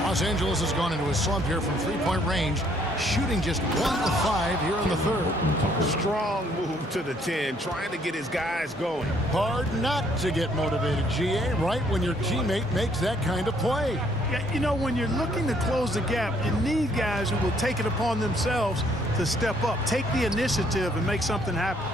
Los Angeles has gone into a slump here from 3-point range, shooting just 1 of 5 here in the third. Strong move to the 10, trying to get his guys going. Hard not to get motivated, GA, right when your teammate makes that kind of play. Yeah, you know, when you're looking to close the gap, you need guys who will take it upon themselves to step up, take the initiative, and make something happen.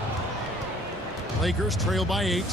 Lakers trail by 8.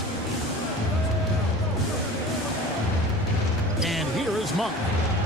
And here is Monk.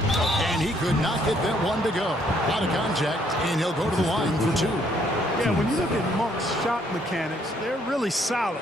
And he could not get that one to go. Out of contact, and he'll go to the line for 2. Yeah, when you look at Monk's shot mechanics, they're really solid.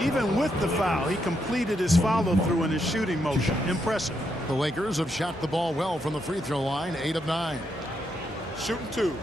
Even with the foul, he completed his follow-through in his shooting motion. Impressive. The Lakers have shot the ball well from the free throw line, 8 of 9. Shooting 2.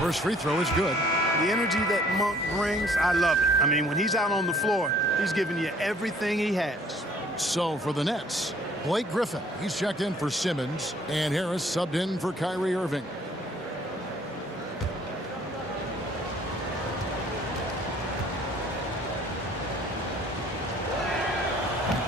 First free throw is good. The energy that Monk brings, I love it. I mean, when he's out on the floor, he's giving you everything he has. So for the Nets, Blake Griffin, he's checked in for Simmons, and Harris subbed in for Kyrie Irving.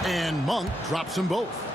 And Monk drops them both.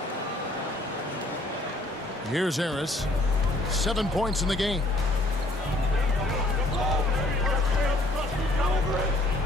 Here's Harris. 7 points in the game.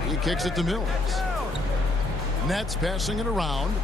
He kicks it to Mills. Nets passing it around.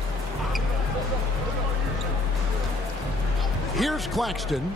Here's Claxton.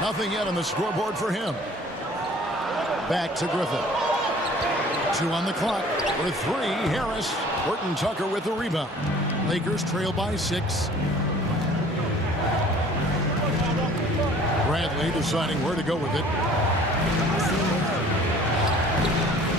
Nothing yet on the scoreboard for him. Back to Griffin. 2 on the clock. For 3, Harris. Horton Tucker with the rebound. Lakers trail by 6. Bradley deciding where to go with it.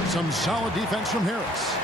Some solid defense from Harris.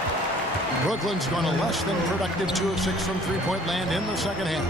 Brooklyn's gone a less than productive 2 of 6 from three-point land in the second half.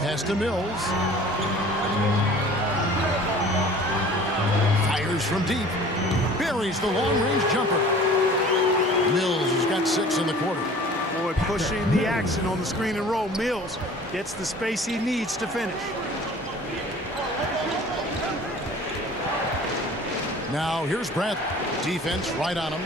Pass to Mills. Fires from deep. Buries the long-range jumper. Mills has got 6 in the quarter. Boy, pushing the action on the screen and roll. Mills gets the space he needs to finish. Now here's Bradley. Defense right on him.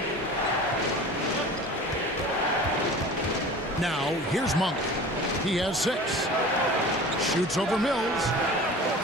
Now here's Monk. He has 6. Shoots over Mills.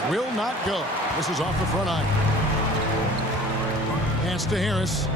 Will not go. This is off the front iron. Pass to Harris.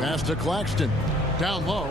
Pass to Claxton. Down low.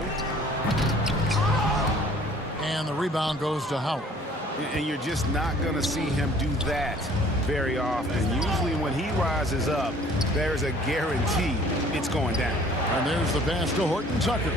And the rebound goes to Howard. And you're just not going to see him do that very often. Usually when he rises up, there's a guarantee it's going down. And there's the pass to Horton Tucker.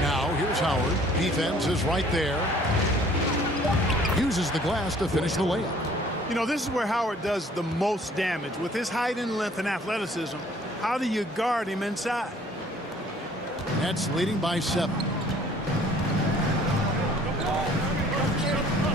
Now here's Howard. Defense is right there. Uses the glass to finish the layup. You know, this is where Howard does the most damage. With his height and length and athleticism, how do you guard him inside? Nets leading by 7.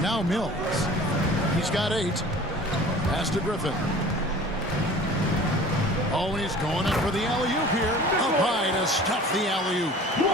Now Mills. He's got 8. Pass to Griffin. Oh, and he's going up for the alley-oop here. Up high to stuff the alley-oop.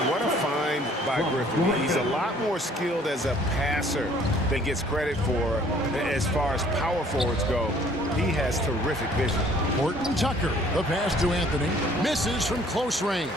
What a find by Griffin. He's a lot more skilled as a passer than gets credit for as far as power forwards go. He has terrific vision. Horton Tucker, the pass to Anthony. Misses from close range.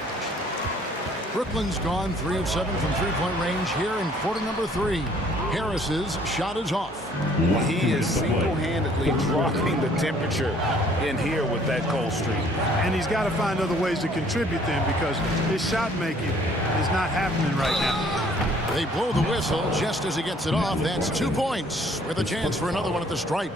Brooklyn's gone 3 of 7 from three-point range here in quarter number 3. Harris's shot is off. Well, he is single-handedly dropping the temperature in here with that cold streak. And he's got to find other ways to contribute then, because his shot making is not happening right now. They blow the whistle just as he gets it off. That's 2 points with a chance for another one at the stripe.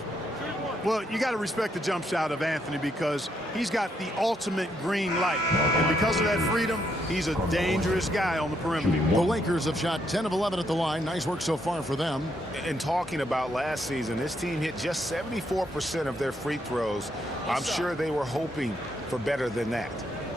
Well, you got to respect the jump shot of Anthony because he's got the ultimate green light. And because of that freedom, he's a dangerous guy on the perimeter. The Lakers have shot 10 of 11 at the line. Nice work so far for them. And talking about last season, this team hit just 74% of their free throws. I'm sure they were hoping for better than that.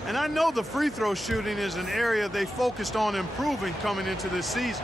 And I know the free throw shooting is an area they focused on improving coming into this season.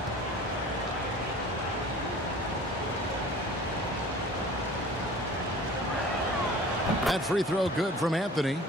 That free throw good from Anthony.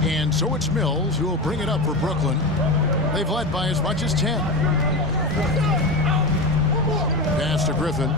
And so it's Mills who will bring it up for Brooklyn. They've led by as much as 10. Pass to Griffin.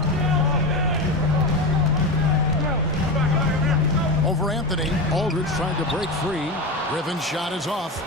Over Anthony. Aldridge trying to break free. Griffin's shot is off.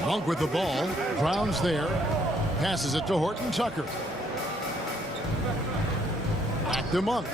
Monk with the ball. Brown's there. Passes it to Horton Tucker. Back to Monk.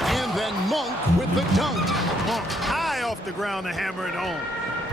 And then Monk with the dunk. Monk high off the ground to hammer it home.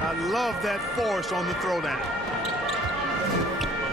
I love that force on the throwdown.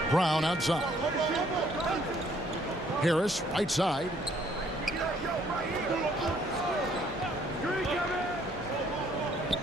Brown outside. Harris right side.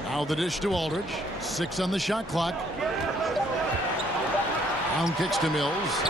Now the dish to Aldridge. 6 on the shot clock. Brown kicks to Mills.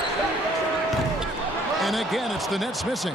And again, it's the Nets missing.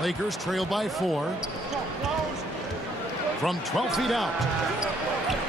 Lakers trail by 4. From 12 feet out.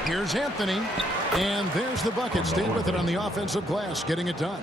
Here's Anthony. And there's the bucket. Staying with it on the offensive glass, getting it done.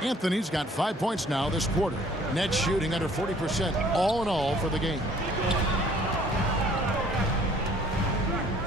Anthony's got 5 points now this quarter. Nets shooting under 40% all in all for the game.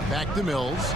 Back to Mills.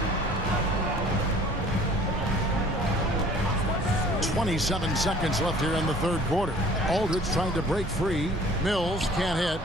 27 seconds left here in the third quarter. Aldridge trying to break free. Mills can't hit.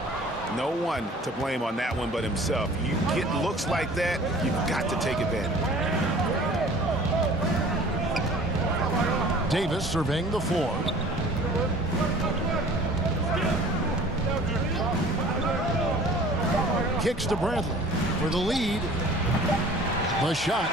No one to blame on that one but himself. You get looks like that, you've got to take advantage. Davis surveying the floor. Kicks to Bradley for the lead. The shot,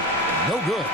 no good.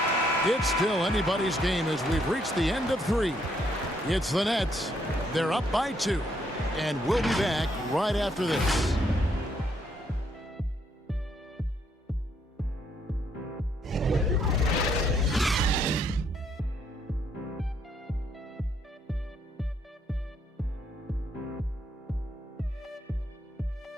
It's still anybody's game as we've reached the end of 3. It's the Nets. They're up by 2. And we'll be back right after this.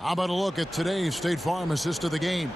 How about a look at today's State Farm assist of the game?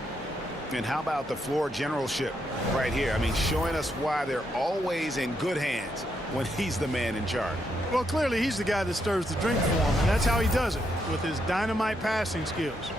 And how about the floor generalship right here? I mean, showing us why they're always in good hands when he's the man in charge. Well, clearly he's the guy that stirs the drink for him, and that's how he does it, with his dynamite passing skills.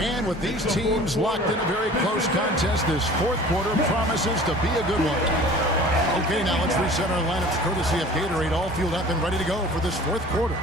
And with these teams locked in a very close contest, this fourth quarter promises to be a good one. Okay, now let's reset our lineups courtesy of Gatorade, all fueled up and ready to go for this fourth quarter.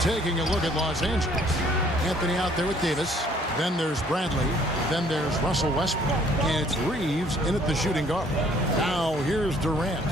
Taking a look at Los Angeles. Anthony out there with Davis. Then there's Bradley. Then there's Russell Westbrook. And it's Reeves in at the shooting guard. Now here's Durant.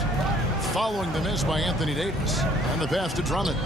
Following the miss by Anthony Davis. And the pass to Drummond.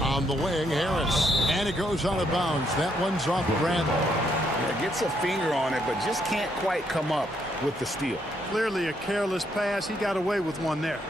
On the wing, Harris. And it goes out of bounds. That one's off Bradley. Yeah, gets a finger on it, but just can't quite come up with the steal. Clearly a careless pass. He got away with one there.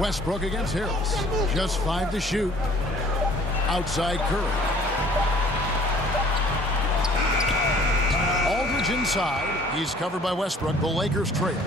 Westbrook against Harris. Just 5 to shoot. Outside Curry. Aldridge inside. He's covered by Westbrook. The Lakers trail.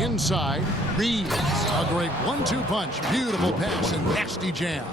Inside, Reeves. A great 1-2 punch. Beautiful pass and nasty jam.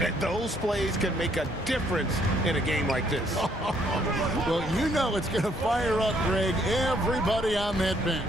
And those plays can make a difference in a game like this. Well, you know it's going to fire up, Greg, everybody on that bench.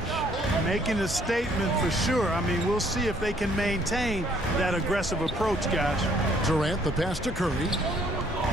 Making a statement for sure. I mean, we'll see if they can maintain that aggressive approach, guys. Durant, the pass to Curry.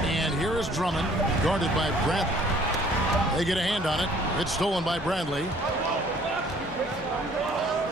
And here is Drummond, guarded by Bradley. They get a hand on it. It's stolen by Bradley.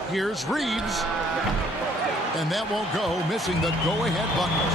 Here's Reeves. And that won't go, missing the go-ahead bucket.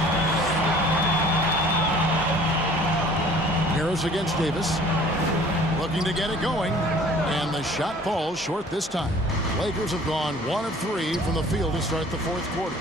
Harris against Davis. Looking to get it going. And the shot falls short this time. Lakers have gone 1 of 3 from the field to start the fourth quarter.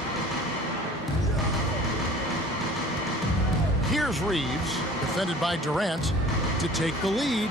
Here's Reeves, defended by Durant, to take the lead.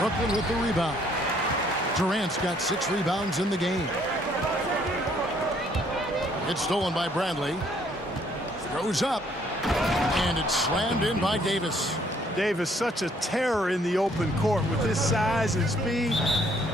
Brooklyn with the rebound. Durant's got 6 rebounds in the game. It's stolen by Bradley. Throws up. And it's slammed in by Davis. Davis, such a terror in the open court with his size and speed.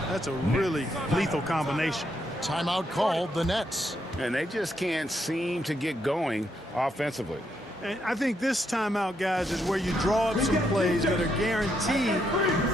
That's a really lethal combination. Timeout called, the Nets. And they just can't seem to get going offensively. And I think this timeout, guys, is where you draw up some plays that are guaranteed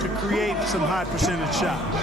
to create some high percentage shots.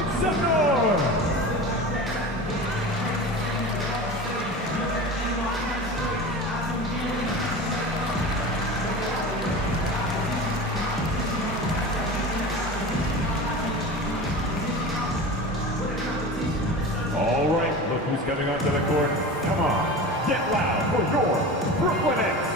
All right, look who's coming onto the court. Come on, get loud for your Brooklyn Nets.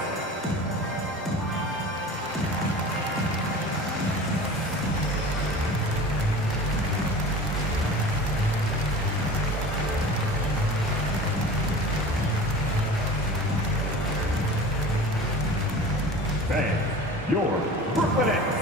Fans, your Brooklyn Nets.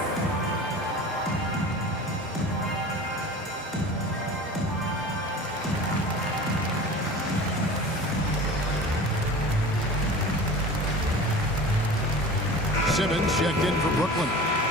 Simmons checked in for Brooklyn.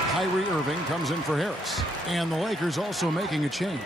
Kyrie Irving comes in for Harris. And the Lakers also making a change.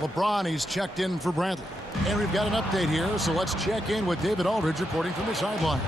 LeBron, he's checked in for Bradley. And we've got an update here, so let's check in with David Aldridge reporting from the sideline.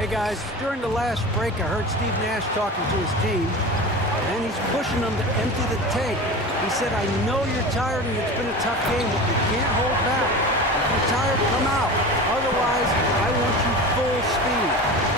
Hey guys, during the last break I heard Steve Nash talking to his team, and he's pushing them to empty the tank. He said, I know you're tired and it's been a tough game, but you can't hold back. If you're tired, come out. Otherwise, I want you full speed.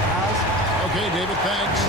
Guys. Okay, David, thanks.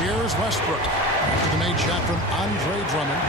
Here's Westbrook. After the made shot from Andre Drummond.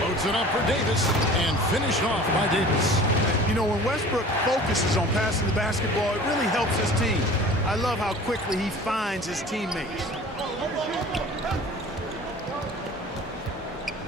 Loads it up for Davis and finished off by Davis. You know, when Westbrook focuses on passing the basketball, it really helps his team. I love how quickly he finds his teammates.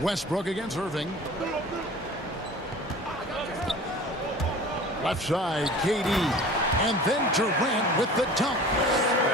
Westbrook against Irving. Left side, KD. And then Durant with the dunk.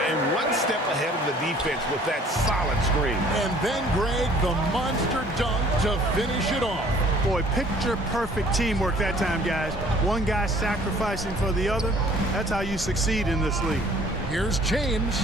And one step ahead of the defense with that solid screen. And then, Greg, the monster dunk to finish it off. Boy, picture-perfect teamwork that time, guys. One guy sacrificing for the other. That's how you succeed in this league. Here's James.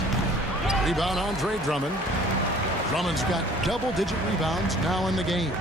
Rebound, Andre Drummond. Drummond's got double-digit rebounds now in the game.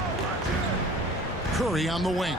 Curry on the wing.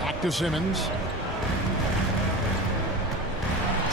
Back to Simmons.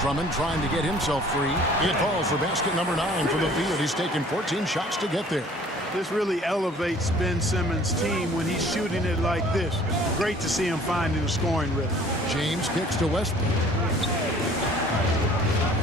Drummond trying to get himself free. It falls for basket number 9 from the field. He's taken 14 shots to get there. This really elevates Ben Simmons' team when he's shooting it like this. Great to see him finding a scoring rhythm. James kicks to Westbrook.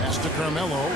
Pass to Carmelo.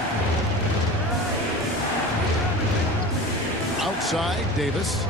Outside, Davis.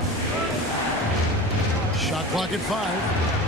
Shot clock at 5.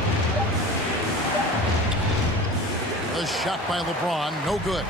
A shot by LeBron, no good.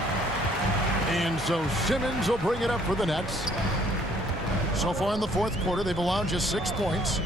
And so Simmons will bring it up for the Nets. So far in the fourth quarter, they've allowed just 6 points.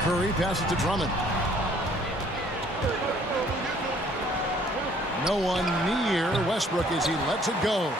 Curry passes to Drummond. No one near Westbrook as he lets it go.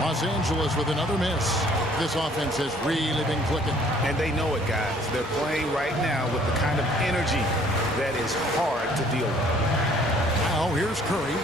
Los Angeles with another miss. This offense has really been clicking. And they know it, guys. They're playing right now with the kind of energy that is hard to deal with. Now here's Curry.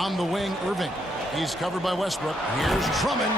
On the wing, Irving. He's covered by Westbrook. Here's Drummond.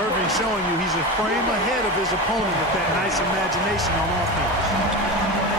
Irving showing you he's a frame ahead of his opponent with that nice imagination on offense.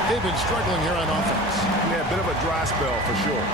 They've been struggling here on offense. Yeah, a bit of a dry spell for sure.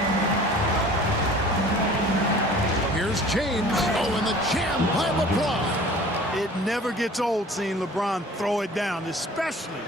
Here's James. Oh, and the jam by LeBron. It never gets old seeing LeBron throw it down, especially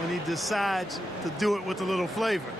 when he decides to do it with a little flavor.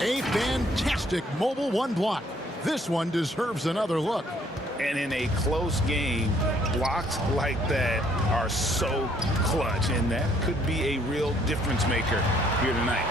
A fantastic mobile one block. This one deserves another look. And in a close game, blocks like that are so clutch, and that could be a real difference maker here tonight.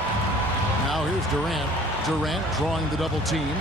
Now here's Durant. Durant drawing the double team.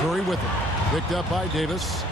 Curry with it. Picked up by Davis.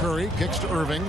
Curry kicks to Irving.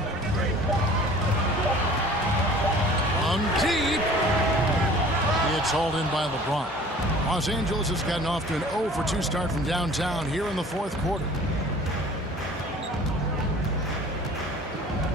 On deep. It's hauled in by LeBron. Los Angeles has gotten off to an 0 for 2 start from downtown here in the fourth quarter.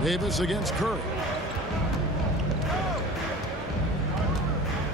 Davis against Curry.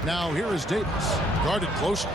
Now here is Davis. Guarded closely.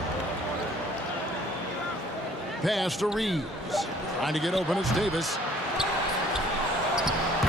Pass to Reeves. Trying to get open, it's Davis.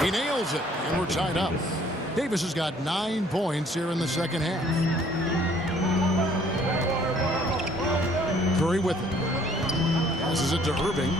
He nails it, and we're tied up. Davis has got 9 points here in the second half. Curry with it. Passes it to Irving.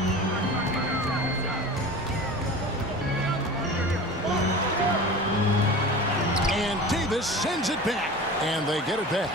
And Davis sends it back. And they get it back.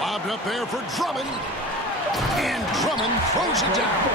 Lobbed up there for Drummond. And Drummond throws it down.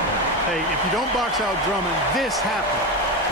Hey, if you don't box out Drummond, this happens.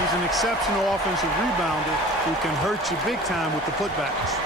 He's an exceptional offensive rebounder who can hurt you big time with the putbacks.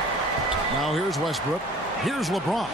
Now here's Westbrook. Here's LeBron.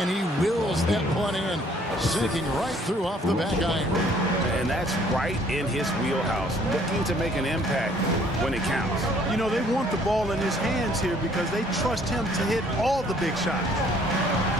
And he wills that one in, sinking right through off the back iron. And that's right in his wheelhouse, looking to make an impact when it counts. You know, they want the ball in his hands here because they trust him to hit all the big shots.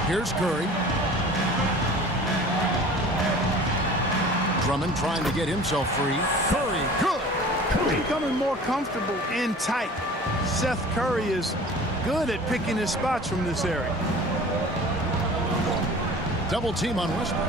Here's Curry. Drummond trying to get himself free. Curry, good. He's becoming more comfortable and tight. Seth Curry is good at picking his spots from this area. Double team on Westbrook.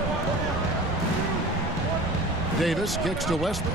Davis kicks to Westbrook.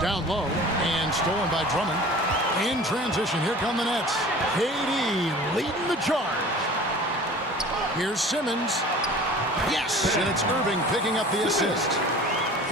Down low and stolen by Drummond. In transition, here come the Nets. KD leading the charge. Here's Simmons. Yes, and it's Irving picking up the assist.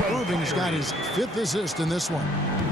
Irving's got his 5th assist in this one.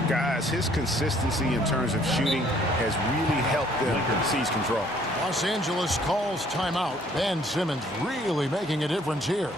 Guys, his consistency in terms of shooting has really helped them seize control. Los Angeles calls timeout. Ben Simmons really making a difference here.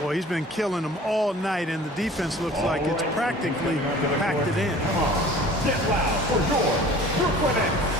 Well, he's been killing them all night, and the defense looks like it's practically packed it in. Come on, get loud for your Brooklyn Nets.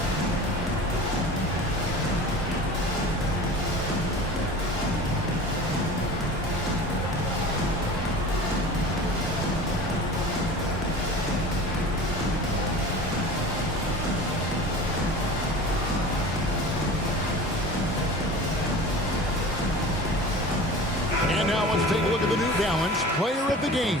Challenge player of the game,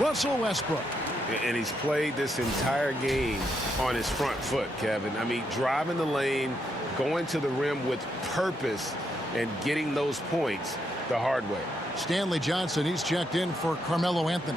Russell Westbrook. And he's played this entire game on his front foot, Kevin. I mean, driving the lane, going to the rim with purpose, and getting those points the hard way. Stanley Johnson, he's checked in for Carmelo Anthony.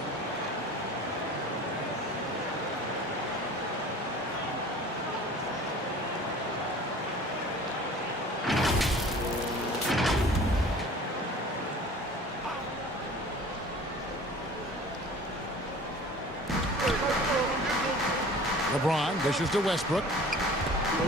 LeBron dishes to Westbrook.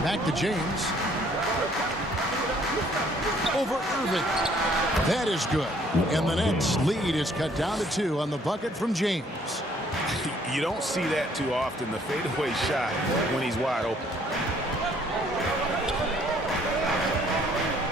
Back to James. Over Irving. That is good. And the Nets lead is cut down to 2 on the bucket from James. You don't see that too often, the fadeaway shot when he's wide open.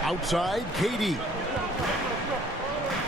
Outside, KD.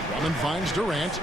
Drummond finds Durant.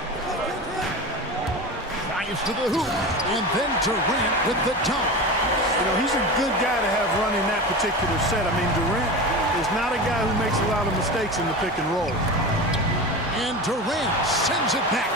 Drives to the hoop. And then Durant with the dunk. You know, he's a good guy to have running that particular set. I mean, Durant is not a guy who makes a lot of mistakes in the pick and roll. And Durant sends it back.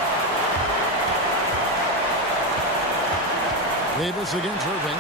Davis against Irving.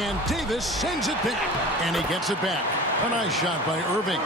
And Davis sends it back. And he gets it back. A nice shot by Irving.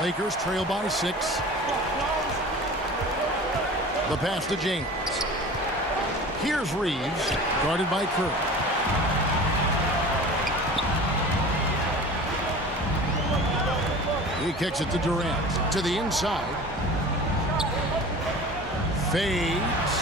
Lakers trail by 6. The pass to James. Here's Reeves, guarded by Curry. He kicks it to Durant. To the inside. Fades.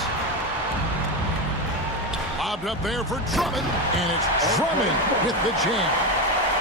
Lobbed up there for Drummond. And it's Drummond with the jam.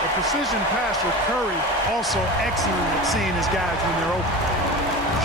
A precision pass for Curry, also excellent at seeing his guys when they're open.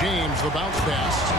James, the bounce pass.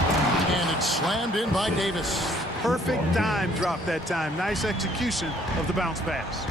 And it's slammed in by Davis. Perfect dime drop that time. Nice execution of the bounce pass.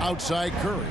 Outside Curry.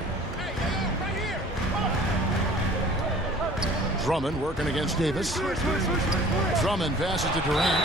Drummond working against Davis. Drummond passes to Durant.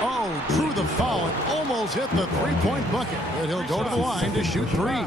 Oh, drew the foul and almost hit the three-point bucket. But he'll go to the line to shoot 3.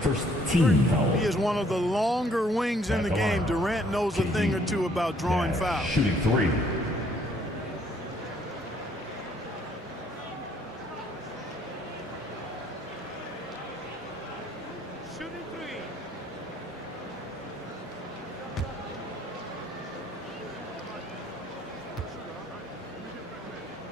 First team foul. He is one of the longer wings in the game. Durant knows a thing or two about drawing fouls. Shooting 3.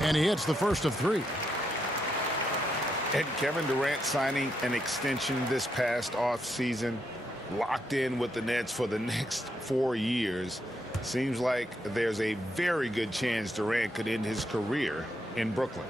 And he hits the first of 3. And Kevin Durant signing an extension this past offseason, locked in with the Nets for the next 4 years. Seems like there's a very good chance Durant could end his career in Brooklyn.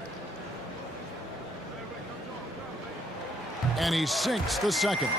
And he sinks the second.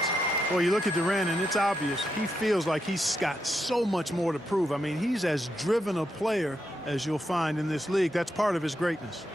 Well, you look at Durant, and it's obvious he feels like he's got so much more to prove. I mean, he's as driven a player as you'll find in this league. That's part of his greatness.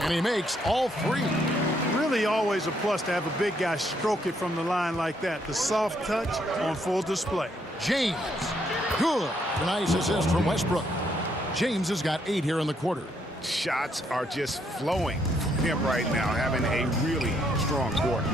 And he makes all 3. Really always a plus to have a big guy stroke it from the line like that. The soft touch on full display. James. Good. A nice assist from Westbrook. James has got 8 here in the quarter. Shots are just flowing for him right now, having a really strong quarter.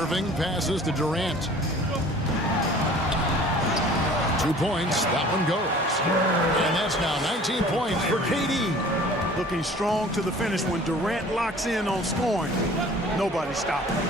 Irving passes to Durant. 2 points. That one goes. And that's now 19 points for KD. Looking strong to the finish. When Durant locks in on scoring, nobody stops him.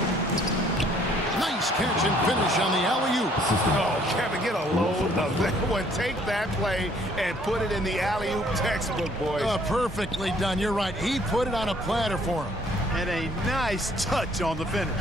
Nice catch and finish on the alley-oop. Oh, Kevin, get a load of that one. Take that play and put it in the alley-oop textbook, boys. Perfectly done. You're right. He put it on a platter for him. And a nice touch on the finish.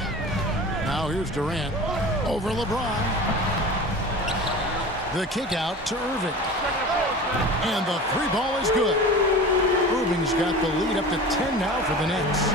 Now here's Durant over LeBron. The kick out to Irving. And the 3 ball is good. Irving's got the lead up to 10 now for the Nets.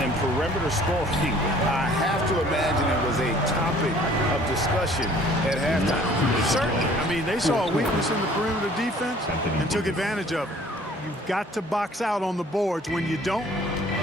And perimeter scoring, I have to imagine it was a topic of discussion at halftime. Certainly. I mean, they saw a weakness in the perimeter defense and took advantage of it. You've got to box out on the boards. When you don't,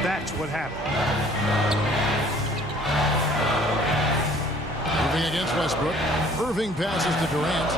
that's what happens. Irving against Westbrook. Irving passes to Durant.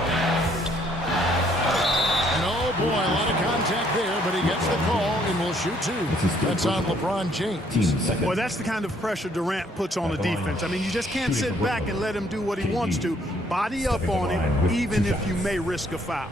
shoot two. That's on LeBron James. Well, that's the kind of pressure Durant puts on the defense. I mean, you just can't sit back and let him do what he wants to. Body up on him, even if you may risk a foul.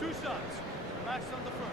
2 shots. Max on the first.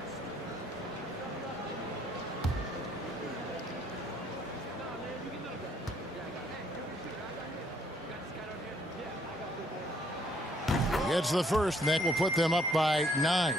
Gets the first, and that will put them up by 9.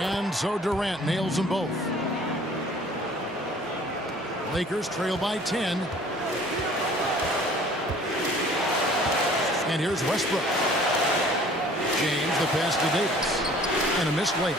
And so Durant nails them both. Lakers trail by 10. And here's Westbrook. James, the pass to Davis. And a missed layup.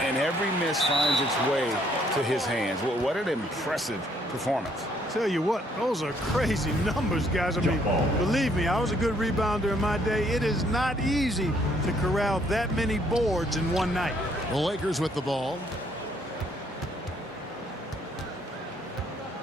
And every miss finds its way to his hands. Well, what an impressive performance. Tell you what, those are crazy numbers, guys. I mean, believe me, I was a good rebounder in my day. It is not easy to corral that many boards in one night. The Lakers with the ball.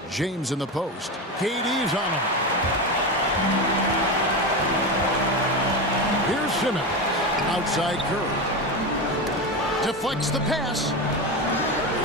James in the post. KD's on him. Here's Simmons. Outside Curry. Deflects the pass.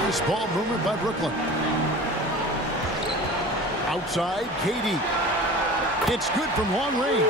Nice ball movement by Brooklyn. Outside KD. It's good from long range.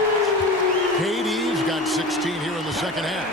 KD's got 16 here in the second half.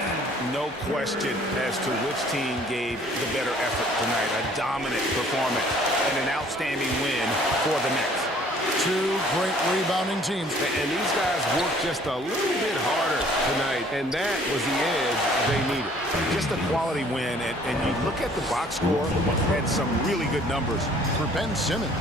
No question as to which team gave the better effort tonight. A dominant performance and an outstanding win for the Nets. 2 great rebounding teams. And these guys worked just a little bit harder tonight, and that was the edge they needed. Just a quality win, and you look at the box score and some really good numbers. For Ben Simmons.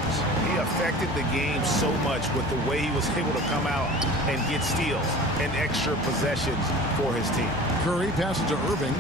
He affected the game so much with the way he was able to come out and get steals and extra possessions for his team. Curry passes to Irving.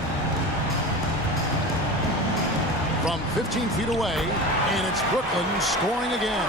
From 15 feet away, and it's Brooklyn scoring again.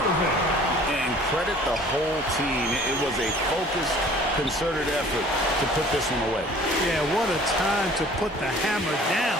And credit the whole team. It was a focused, concerted effort to put this one away. Yeah, what a time to put the hammer down.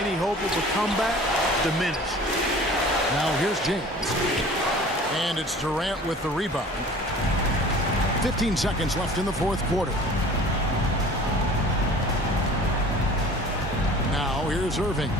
Any hope of a comeback diminished. Now here's James. And it's Durant with the rebound. 15 seconds left in the fourth quarter. Now here's Irving.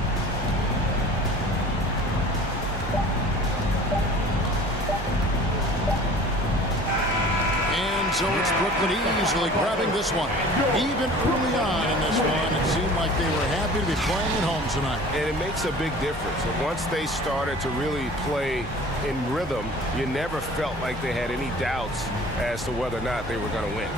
So it's Brooklyn easily grabbing this one. Even early on in this one, it seemed like they were happy to be playing at home tonight. And it makes a big difference. And once they started to really play in rhythm, you never felt like they had any doubts as to whether or not they were going to win.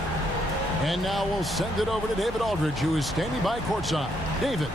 And now we'll send it over to David Aldridge, who is standing by courtside. David.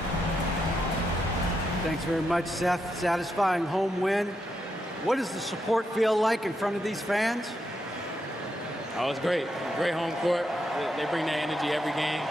Thanks very much, Seth. Satisfying home win. What does the support feel like in front of these fans? Oh, it's great. Great home court. They bring that energy every game,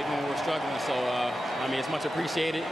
even when we're struggling. So, I mean, it's much appreciated,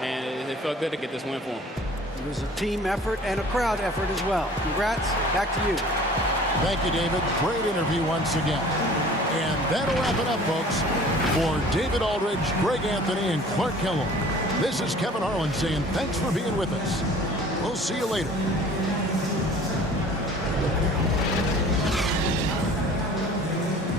and it felt good to get this win for them. It was a team effort and a crowd effort as well. Congrats. Back to you. Thank you, David. Great interview once again. And that'll wrap it up, folks. For David Aldridge, Greg Anthony, and Clark Kellogg, this is Kevin Harlan saying thanks for being with us. We'll see you later.